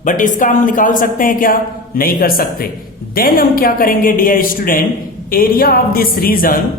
बट इसका हम निकाल सकते हैं क्या, नहीं कर सकते। देन हम क्या करेंगे dear student, area of this region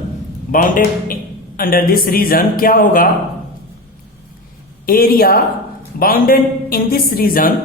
bounded under this region क्या होगा, area bounded in this region,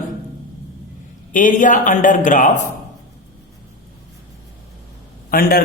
area under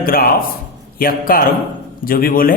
graph या कर्व, जो भी बोले,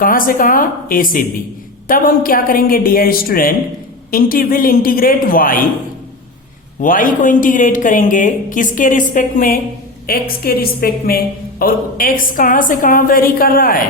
कहां से कहां, ए से बी। तब हम क्या करेंगे dear student, will integrate y को इंटीग्रेट करेंगे, किसके रिस्पेक्ट में, x के रिस्पेक्ट में। और x कहां से कहां वेरी कर रहा है,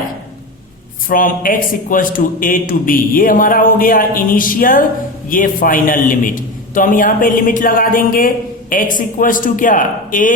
from x equals to a to b। ये हमारा हो गया इनिशियल, ये फाइनल लिमिट। तो हम यहां पे लिमिट लगा देंगे, x इक्वल्स टू क्या, a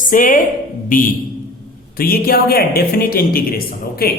से b। तो ये क्या हो गया, definite integration, okay.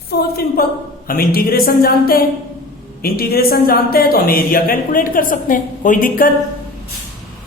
So simple, हम इंटीग्रेशन जानते हैं, इंटीग्रेशन जानते हैं तो हम एरिया कैलकुलेट कर सकते हैं, कोई दिक्कत,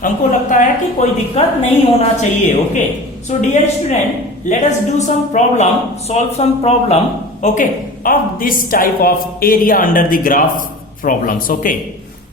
हमको लगता है कि कोई दिक्कत नहीं होना चाहिए, okay. So dear student, let us do some problem, solve some problem, okay, of this type of area under the graph problems, okay.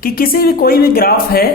कि किसी भी कोई भी ग्राफ है,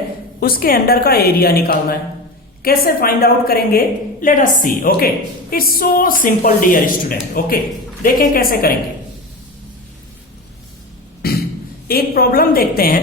उसके अंडर का एरिया निकालना है, कैसे फाइंड आउट करेंगे, let us see, okay. It's so simple dear student, okay. देखें कैसे करेंगे, एक प्रॉब्लम देखते हैं।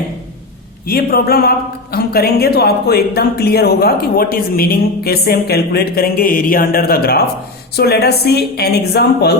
ये प्रॉब्लम हम करेंगे तो आपको एकदम क्लियर होगा कि व्हाट इज मीनिंग, कैसे हम कैलकुलेट करेंगे area under the graph. So let us see an example,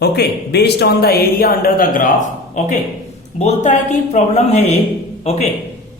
okay, based on the area under the graph, okay. बोलता है कि प्रॉब्लम है, ओके,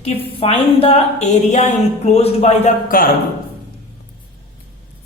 कि find the area enclosed by the curve,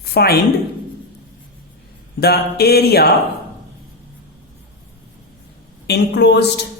find the area enclosed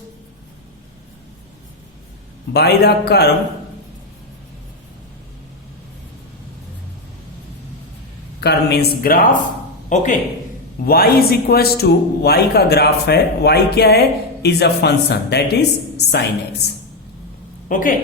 by the curve, curve means graph, okay। y is equals to, y का ग्राफ है, y क्या है, is a function that is sin x, okay,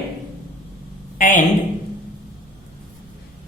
and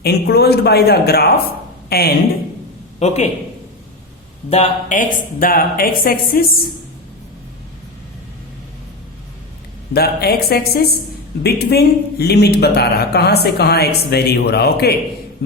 enclosed by the graph and, okay, the x axis, the x axis between, limit बता रहा कहां से कहां एक्स वेरी हो रहा, okay,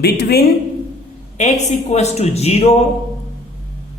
between x equals to 0,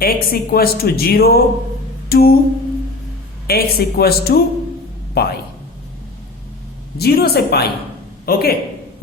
x equals to 0 to x equals to pi, 0 से पाई, ओके।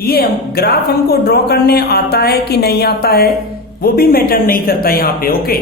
ये ग्राफ हमको ड्रॉ करने आता है कि नहीं आता है, वो भी मैटर नहीं करता यहां पे, ओके।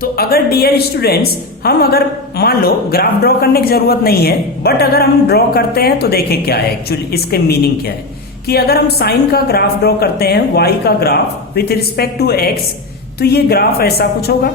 तो अगर डियर स्टूडेंट्स हम अगर मान लो ग्राफ ड्रॉ करने की जरूरत नहीं है, बट अगर हम ड्रॉ करते हैं तो देखें क्या है एक्चुअली इसके मीनिंग क्या है कि अगर हम साइन का ग्राफ ड्रॉ करते हैं, वाई का graph with respect to x, तो ये ग्राफ ऐसा कुछ होगा,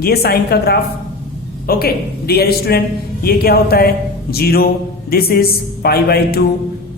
ये साइन का ग्राफ। ओके डियर स्टूडेंट, ये क्या होता है 0, दिस इज पाई बाई 2,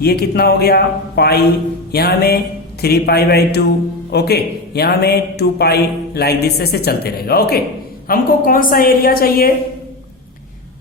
ये कितना हो गया पाई, यहां में 3 पाई बाई 2, ओके यहां में 2 पाई, लाइक दिस ऐसे चलते रहेगा। ओके हमको कौन सा एरिया चाहिए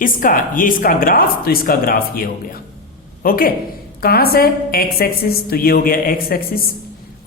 इसका, ये इसका ग्राफ, तो इसका ग्राफ ये हो गया। ओके कहां से एक्स एक्सिस, तो ये हो गया एक्स एक्सिस,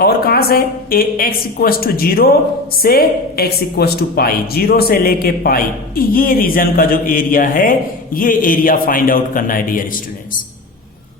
और कहां से ए एक्स इक्वस टू 0 से एक्स इक्वस टू पाई, 0 से लेके पाई, ये रीजन का जो एरिया है ये एरिया फाइंड आउट करना है डियर स्टूडेंट्स।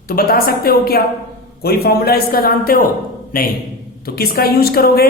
तो बता सकते हो क्या, कोई फॉर्मूला इसका जानते हो नहीं, तो किसका यूज करोगे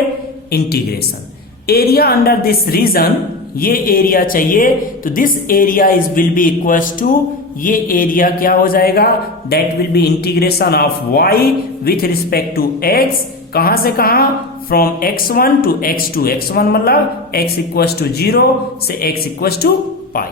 integration. Area under this region, ये एरिया चाहिए तो this area is will be equals to, ये एरिया क्या हो जाएगा, that will be integration of y with respect to x, कहां से कहां, from x1 to x2, x1 मतलब x इक्वल्स टू 0 से x इक्वल्स टू पाई,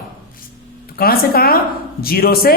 तो कहां से कहां 0 से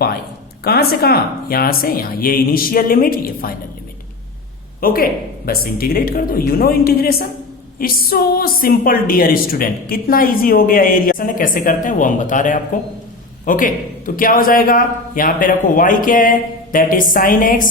पाई, कहां से कहां, यहां से यहां, ये इनिशियल लिमिट ये फाइनल लिमिट। ओके बस इंटीग्रेट कर दो, you know integration it's so simple dear student, कितना इजी हो गया एरिया, कैसे करते हैं वो हम बता रहे हैं आपको। ओके तो क्या हो जाएगा, यहां पे रखो y क्या है, that is sine x,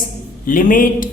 limit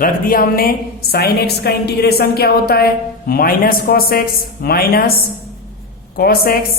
रख दिया हमने, साइन x का इंटीग्रेशन क्या होता है माइनस कॉस x,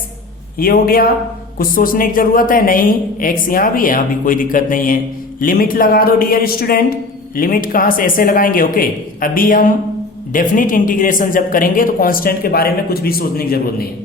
ये हो गया, कुछ सोचने की जरूरत है नहीं, x यहां भी कोई दिक्कत नहीं है, लिमिट लगा दो डियर स्टूडेंट, लिमिट कहां से ऐसे लगाएंगे। ओके अभी हम डेफिनिट इंटीग्रेशन जब करेंगे तो कांस्टेंट के बारे में कुछ भी सोचने की जरूरत नहीं है,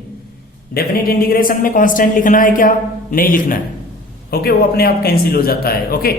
डेफिनिट इंटीग्रेशन में कांस्टेंट लिखना है क्या, नहीं लिखना है। ओके वो अपने आप कैंसिल हो जाता है। Okay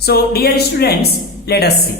so dear students let us see,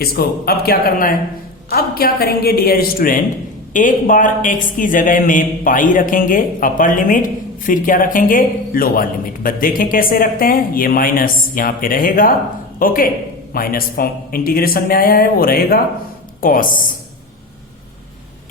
इसको अब क्या करना है, अब क्या करेंगे डियर स्टूडेंट, एक बार x की जगह में पाई रखेंगे अपर लिमिट, फिर क्या रखेंगे लोअर लिमिट, बस देखें कैसे रखते हैं, ये माइनस यहां पे रहेगा। ओके माइनस फॉर्म इंटीग्रेशन में आया है वो रहेगा, कॉस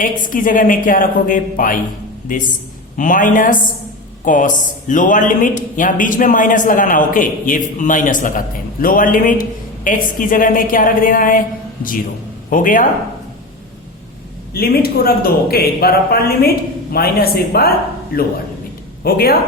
x की जगह में क्या रखोगे pi, this minus cos, lower limit यहां बीच में माइनस लगाना। ओके ये माइनस लगाते हैं, लोअर लिमिट x की जगह में क्या रख देना है 0, हो गया, लिमिट को रख दो। ओके एक बार अपर लिमिट माइनस एक बार लोअर लिमिट, हो गया।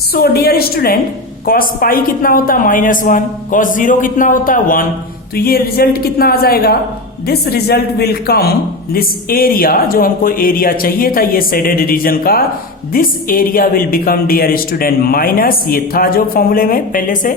So dear student cos pi कितना होता है -1, कॉस 0 कितना होता है 1, तो ये रिजल्ट कितना आ जाएगा, this result will come, this area जो हमको एरिया चाहिए था ये शेडेड रीजन का, this area will become dear student minus, ये था जो फॉर्मूले में पहले से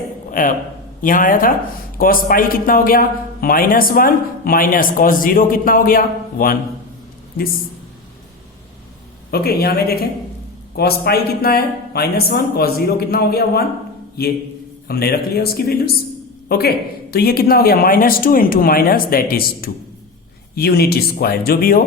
यहां आया था, कॉस पाई कितना हो गया -1 माइनस कॉस 0 कितना हो गया 1, दिस। ओके यहां में देखें कॉस पाई कितना है -1, कॉस 0 कितना हो गया 1, ये हमने रख लिया उसकी वैल्यूज। ओके तो ये कितना हो गया -2 into minus that is 2, unit square जो भी हो।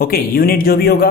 ओके यूनिट जो भी होगा,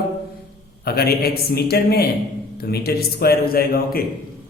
अगर ये x मीटर में है तो मीटर स्क्वायर हो जाएगा। ओके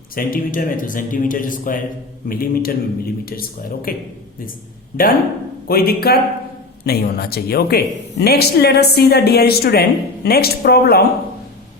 सेंटीमीटर में तो सेंटीमीटर स्क्वायर, मिलीमीटर में millimetre square. Okay this done, कोई दिक्कत नहीं होना चाहिए। Okay next let us see the dear student next problem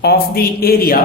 of the area,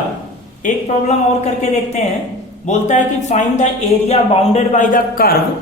एक प्रॉब्लम और करके देखते हैं, बोलता है कि find the area bounded by the curve,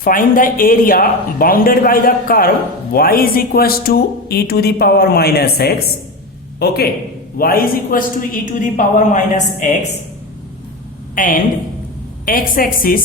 find the area bounded by the curve y is equal to e to the power minus x। Okay y is equal to e to the power minus x and x axis,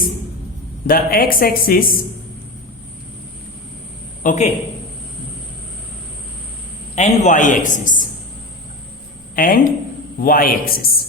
the x axis, okay and y axis, and y axis.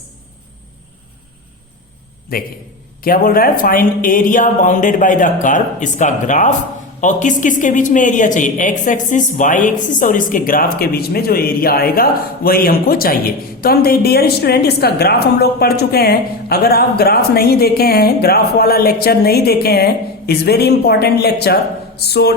देखिए क्या बोल रहा है, find area bounded by the curve, इसका ग्राफ, और किस किस के बीच में एरिया चाहिए, एक्स एक्सिस वाई एक्सिस और इसके ग्राफ के बीच में जो एरिया आएगा वही हमको चाहिए। तो हम डियर स्टूडेंट इसका ग्राफ हम लोग पढ़ चुके हैं, अगर आप ग्राफ नहीं देखे हैं, ग्राफ वाला लेक्चर नहीं देखे हैं, is very important lecture, so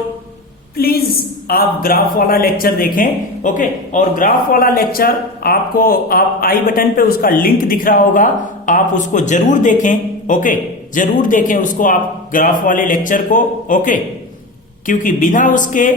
please आप ग्राफ वाला लेक्चर देखें। ओके और ग्राफ वाला लेक्चर आपको, आप आई बटन पे उसका लिंक दिख रहा होगा, आप उसको जरूर देखें। ओके जरूर देखें उसको, आप ग्राफ वाले लेक्चर को। ओके क्योंकि बिना उसके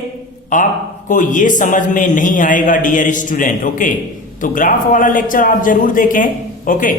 आपको ये समझ में नहीं आएगा डियर स्टूडेंट। ओके तो ग्राफ वाला लेक्चर आप जरूर देखें। ओके,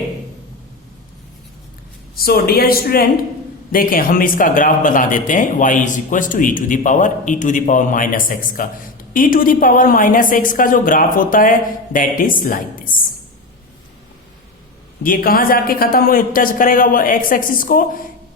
सो डियर स्टूडेंट, देखें हम इसका ग्राफ बता देते हैं। y is equal to e to the power minus x का। तो e to the power minus x का जो ग्राफ होता है दैट इज लाइक दिस। ये कहां जाके खत्म हो टच करेगा वो एक्स एक्सिस को?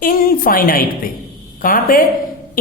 इनफाइनाइट पे। कहां पे?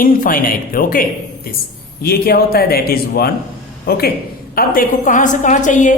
इनफाइनाइट पे। ओके, दिस ये क्या होता है? That is 1। ओके, अब देखो कहां से कहां चाहिए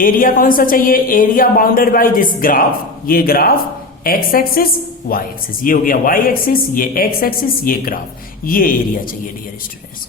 एरिया, कौन सा चाहिए? Area bounded by this graph. ये graph x axis y axis, ये हो गया वाई एक्सिस, ये एक्स एक्सिस, ये ग्राफ, ये एरिया चाहिए डियर स्टूडेंट्स,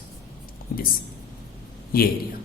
दिस ये एरिया।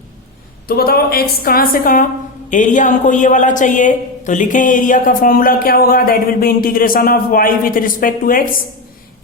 तो बताओ एक्स कहां से कहां? एरिया हमको ये वाला चाहिए, तो लिखें एरिया का फॉर्मूला क्या होगा? That will be integration of y with respect to x.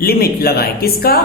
Limit लगाए किसका?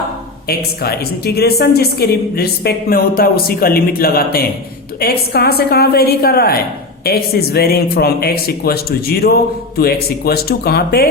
एक्स का। इंटीग्रेशन जिसके रिस्पेक्ट में होता है उसी का लिमिट लगाते हैं। तो एक्स कहां से कहां वेरी कर रहा है? x is varying from x equals to 0 to x equals to कहां पे?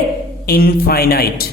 Infinite.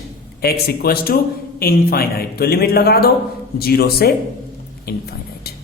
x equals to infinite, तो लिमिट लगा दो 0 से infinite.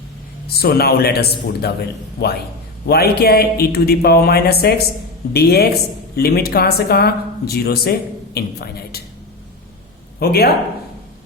So now let us put the y। y क्या है? e to the power minus x dx। Limit कहां से कहां? 0 से इनफाइनाइट। हो गया।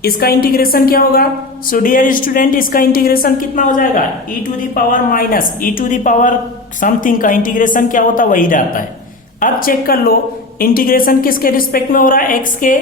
इसका इंटीग्रेशन क्या होगा? सो डियर स्टूडेंट, इसका इंटीग्रेशन कितना हो जाएगा? e to the power minus e to the power something का इंटीग्रेशन क्या होता है? वही रहता है। अब चेक कर लो इंटीग्रेशन किसके रिस्पेक्ट में हो रहा है? x के।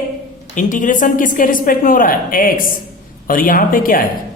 इंटीग्रेशन किसके रिस्पेक्ट में हो रहा है? x। और यहां पे क्या है?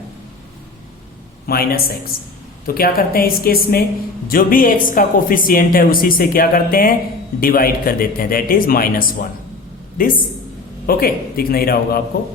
Minus x. तो क्या करते हैं इस केस में? जो भी x का कोफिशियंट है उसी से क्या करते हैं? डिवाइड कर देते हैं, दैट इज -1। दिस ओके, दिख नहीं रहा होगा आपको?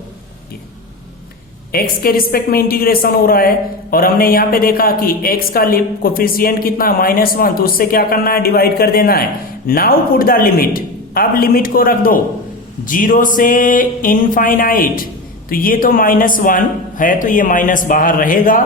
x के रिस्पेक्ट में इंटीग्रेशन हो रहा है और हमने यहां पे देखा कि x का कोफिशिएंट कितना? -1, तो उससे क्या करना है? डिवाइड कर देना है। Now put the limit. अब लिमिट को रख दो 0 से इनफाइनाइट। तो ये तो -1 है, तो ये माइनस बाहर रहेगा।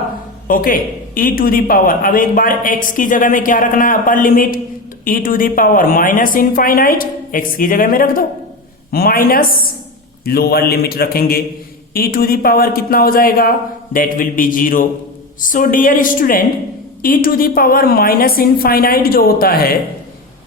Okay, e to the power, अब एक बार x की जगह में क्या रखना है? Upper limit. तो e to the power minus infinite x की जगह में रख दो, माइनस लोअर लिमिट रखेंगे। e टू द पावर कितना हो जाएगा? That will be 0। So dear student, e to the power minus infinite जो होता है,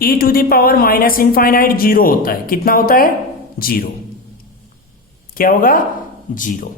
e to the power minus infinite 0 होता है। कितना होता है? 0। क्या होगा? 0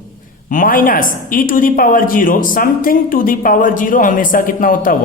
minus e to the power 0 something to the power 0 हमेशा कितना होता है?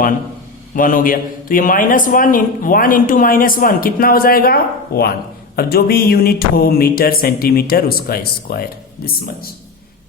1 हो गया। तो ये -1 इंटू -1 कितना हो जाएगा? 1। अब जो भी यूनिट हो, मीटर सेंटीमीटर, उसका स्क्वायर, दिस मच।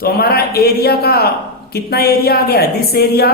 तो हमारा एरिया का कितना एरिया आ गया? This area.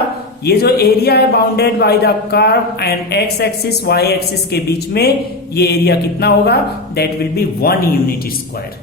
ये जो एरिया है bounded by the curve and x axis y axis के बीच में, ये एरिया कितना होगा? That will be 1 unit square.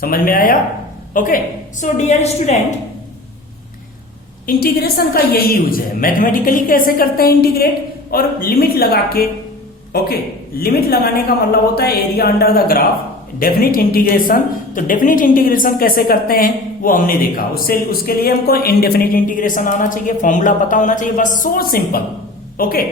समझ में आया? Okay, so dear student, integration का यही यूज है। मैथमेटिकली कैसे करते हैं इंटीग्रेट? और लिमिट लगा के। ओके, लिमिट लगाने का मतलब होता है area under the graph, definite integration. तो डेफिनिट इंटीग्रेशन कैसे करते हैं वो हमने देखा। उसके लिए हमको इनडेफिनिट इंटीग्रेशन आना चाहिए, फॉर्मूला पता होना चाहिए, बस सो सिंपल। ओके,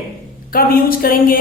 कब यूज करेंगे,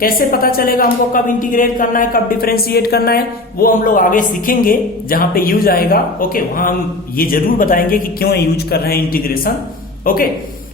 कैसे पता चलेगा हमको कब इंटीग्रेट करना है, कब डिफरेंशिएट करना है, वो हम लोग आगे सीखेंगे जहां पे यूज आएगा। ओके, वहां हम ये जरूर बताएंगे कि क्यों यूज कर रहे हैं integration. Okay,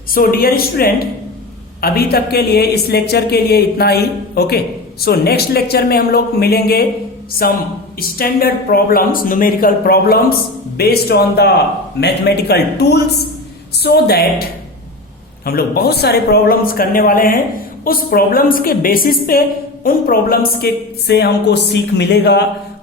so dear student, अभी तक के लिए इस लेक्चर के लिए इतना ही। ओके, सो नेक्स्ट लेक्चर में हम लोग मिलेंगे some standard problems, numerical problems based on the mathematical tools, so that हम लोग बहुत सारे प्रॉब्लम्स करने वाले हैं। उस प्रॉब्लम्स के बेसिस पे उन प्रॉब्लम्स के से हमको सीख मिलेगा,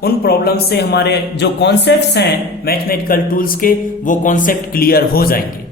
उन प्रॉब्लम्स से हमारे जो कॉन्सेप्ट्स हैं मैथमेटिकल टूल्स के, वो कॉन्सेप्ट क्लियर हो जाएंगे।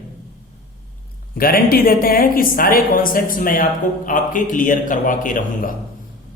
गारंटी देते हैं कि सारे कॉन्सेप्ट्स मैं आपके क्लियर करवा के रहूंगा।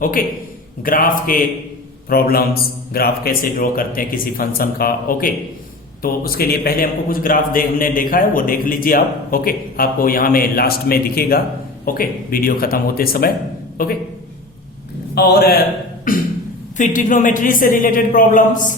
ओके, ग्राफ के प्रॉब्लम्स, ग्राफ कैसे ड्रॉ करते हैं किसी फंक्शन का। ओके, तो उसके लिए पहले हमको कुछ ग्राफ हमने देखा है, वो देख लीजिए आप। ओके, आपको यहां में लास्ट में दिखेगा। ओके, वीडियो खत्म होते समय। ओके, और फिर ट्रिग्नोमेट्री से related problems,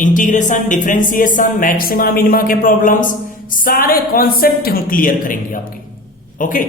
integration, differentiation, maxima minima के प्रॉब्लम्स, सारे कॉन्सेप्ट हम क्लियर करेंगे आपके। ओके,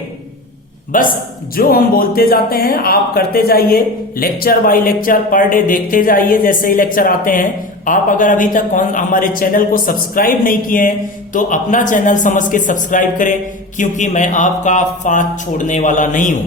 बस जो हम बोलते जाते हैं आप करते जाइए, lecture by lecture per day देखते जाइए जैसे ही लेक्चर आते हैं। आप अगर अभी तक हमारे चैनल को सब्सक्राइब नहीं किए हैं तो अपना चैनल समझ के सब्सक्राइब करें, क्योंकि मैं आपका साथ छोड़ने वाला नहीं हूं।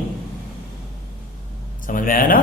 समझ में आया ना?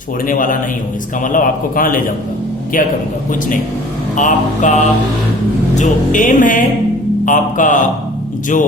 छोड़ने वाला नहीं हूं, इसका मतलब आपको कहां ले जाऊंगा, क्या करूंगा, कुछ नहीं। आपका जो एम है, आपका जो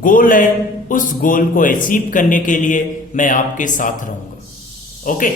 गोल है, उस गोल को अचीव करने के लिए मैं आपके साथ रहूंगा। ओके,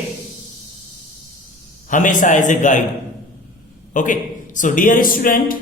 हमेशा as a guide. Okay, so dear student,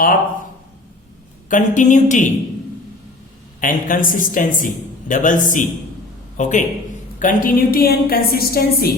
आप continuity and consistency, double C, okay, continuity and consistency,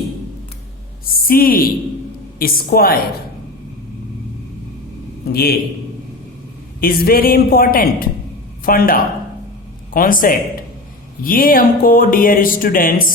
C square, ये is very important funda concept. ये हमको dear students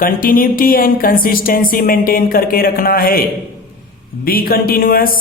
continuity and consistency maintain करके रखना है। Be continuous,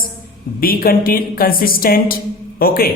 be consistent. Okay,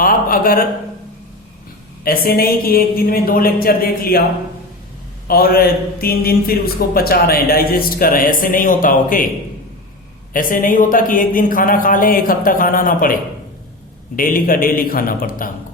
आप अगर ऐसे नहीं कि एक दिन में 2 लेक्चर देख लिया और 3 दिन फिर उसको पचा रहे हैं, डाइजेस्ट कर रहे हैं, ऐसे नहीं होता। ओके, ऐसे नहीं होता कि एक दिन खाना खा लें, एक हफ्ता खाना ना पड़े, डेली का डेली खाना पड़ता हमको।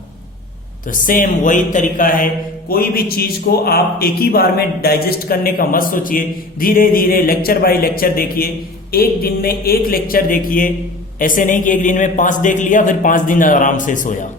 तो सेम वही तरीका है, कोई भी चीज को आप एक ही बार में डाइजेस्ट करने का मत सोचिए, धीरे धीरे लेक्चर बाय लेक्चर देखिए। एक दिन में 1 लेक्चर देखिए, ऐसे नहीं कि एक दिन में 5 देख लिया फिर 5 दिन आराम से सोया।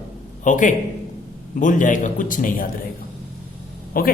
ओके, भूल जाएगा, कुछ नहीं याद रहेगा। ओके,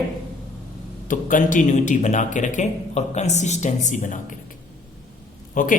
तो कंटिन्यूटी बना के रखें और कंसिस्टेंसी बना के रखें। ओके,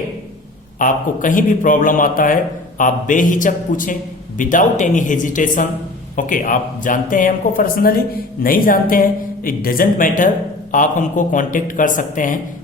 आपको कहीं भी प्रॉब्लम आता है आप बेहिचक पूछें, विदाउट एनी हेजिटेशन। ओके, आप जानते हैं हमको पर्सनली, नहीं जानते हैं, इट डजेंट मैटर, आप हमको कांटेक्ट कर सकते हैं।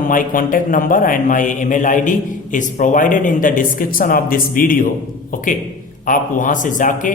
My contact number and my email ID is provided in the description of this video. Okay, आप वहां से जाके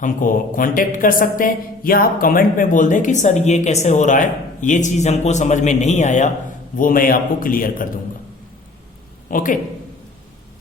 हमको कांटेक्ट कर सकते हैं, या आप कमेंट में बोल दें कि सर ये कैसे हो रहा है, ये चीज हमको समझ में नहीं आया, वो मैं आपको क्लियर कर दूंगा। ओके,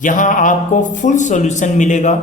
यहां आपको फुल सॉल्यूशन मिलेगा।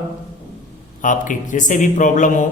आपके जैसे भी प्रॉब्लम हो,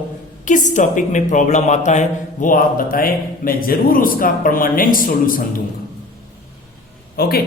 किस टॉपिक में प्रॉब्लम आता है वो आप बताएं, मैं जरूर उसका परमानेंट सॉल्यूशन दूंगा। Okay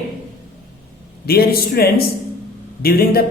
dear students, during the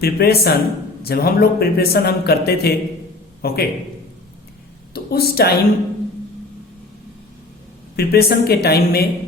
preparation, जब हम लोग प्रिपरेशन हम करते थे, ओके, तो उस टाइम प्रिपरेशन के टाइम में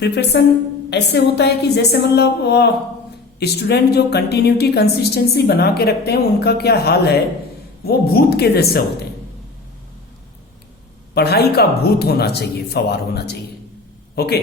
प्रिपरेशन ऐसे होता है कि जैसे मतलब स्टूडेंट जो कंटिन्यूटी कंसिस्टेंसी बना के रखते हैं उनका क्या हाल है, वो भूत के जैसे होते हैं। पढ़ाई का भूत होना चाहिए, सवार होना चाहिए। ओके,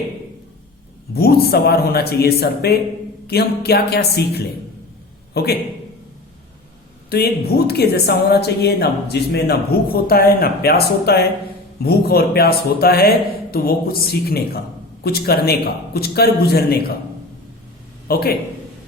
भूत सवार होना चाहिए सर पे कि हम क्या क्या सीख लें। ओके, तो एक भूत के जैसा होना चाहिए, ना जिसमें ना भूख होता है ना प्यास होता है। भूख और प्यास होता है तो वो कुछ सीखने का, कुछ करने का, कुछ कर गुजरने का। ओके,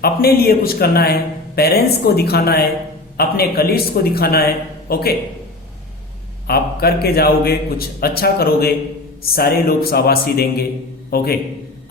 अपने लिए कुछ करना है, पेरेंट्स को दिखाना है, अपने कलीग्स को दिखाना है। ओके, आप करके जाओगे, कुछ अच्छा करोगे, सारे लोग शाबाशी देंगे। ओके,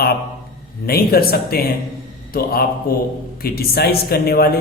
आप नहीं कर सकते हैं तो आपको क्रिटिसाइज करने वाले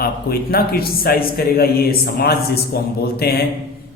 आपको इतना क्रिटिसाइज करेगा, ये समाज जिसको हम बोलते हैं,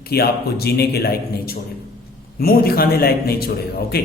कि आपको जीने के लायक नहीं छोड़ेगा, मुंह दिखाने लायक नहीं छोड़ेगा। ओके,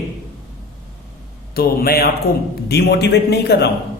तो मैं आपको डिमोटिवेट नहीं कर रहा हूं,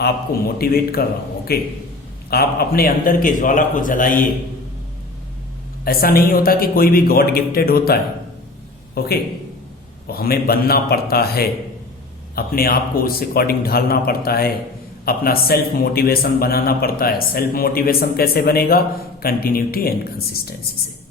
आपको मोटिवेट कर रहा हूं। ओके, आप अपने अंदर के ज्वाला को जलाइए। ऐसा नहीं होता कि कोई भी गॉड गिफ्टेड होता है। ओके, तो हमें बनना पड़ता है, अपने आप को उस अकॉर्डिंग ढालना पड़ता है, अपना सेल्फ मोटिवेशन बनाना पड़ता है। सेल्फ मोटिवेशन कैसे बनेगा? कंटिन्यूटी एंड कंसिस्टेंसी से।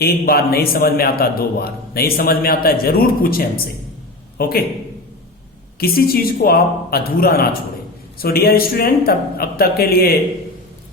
एक बार नहीं समझ में आता, 2 बार नहीं समझ में आता है, जरूर पूछें हमसे। ओके, किसी चीज को आप अधूरा ना छोड़ें। सो डियर स्टूडेंट, अब तक के लिए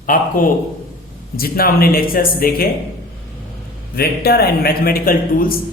आपको जितना हमने लेक्चर्स देखे, vector and mathematical tools,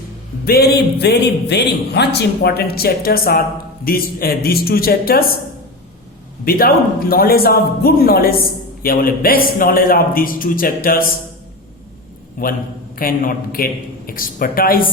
very very very much important chapters are these 2 chapters. Without knowledge of good knowledge, या बोले best knowledge of these 2 chapters, one cannot get expertise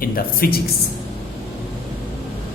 in the physics.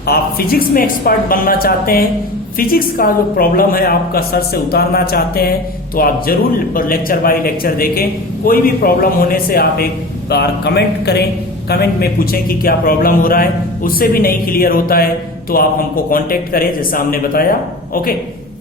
आप फिजिक्स में एक्सपर्ट बनना चाहते हैं, फिजिक्स का जो प्रॉब्लम है आपका सर से उतारना चाहते हैं, तो आप जरूर लेक्चर बाय लेक्चर देखें। कोई भी प्रॉब्लम होने से आप एक बार कमेंट करें, कमेंट में पूछें कि क्या प्रॉब्लम हो रहा है, उससे भी नहीं क्लियर होता है तो आप हमको कांटेक्ट करें जैसा हमने बताया। Okay,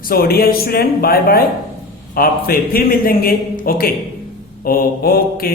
so dear student, bye bye, आप फिर मिल देंगे। Okay, okay.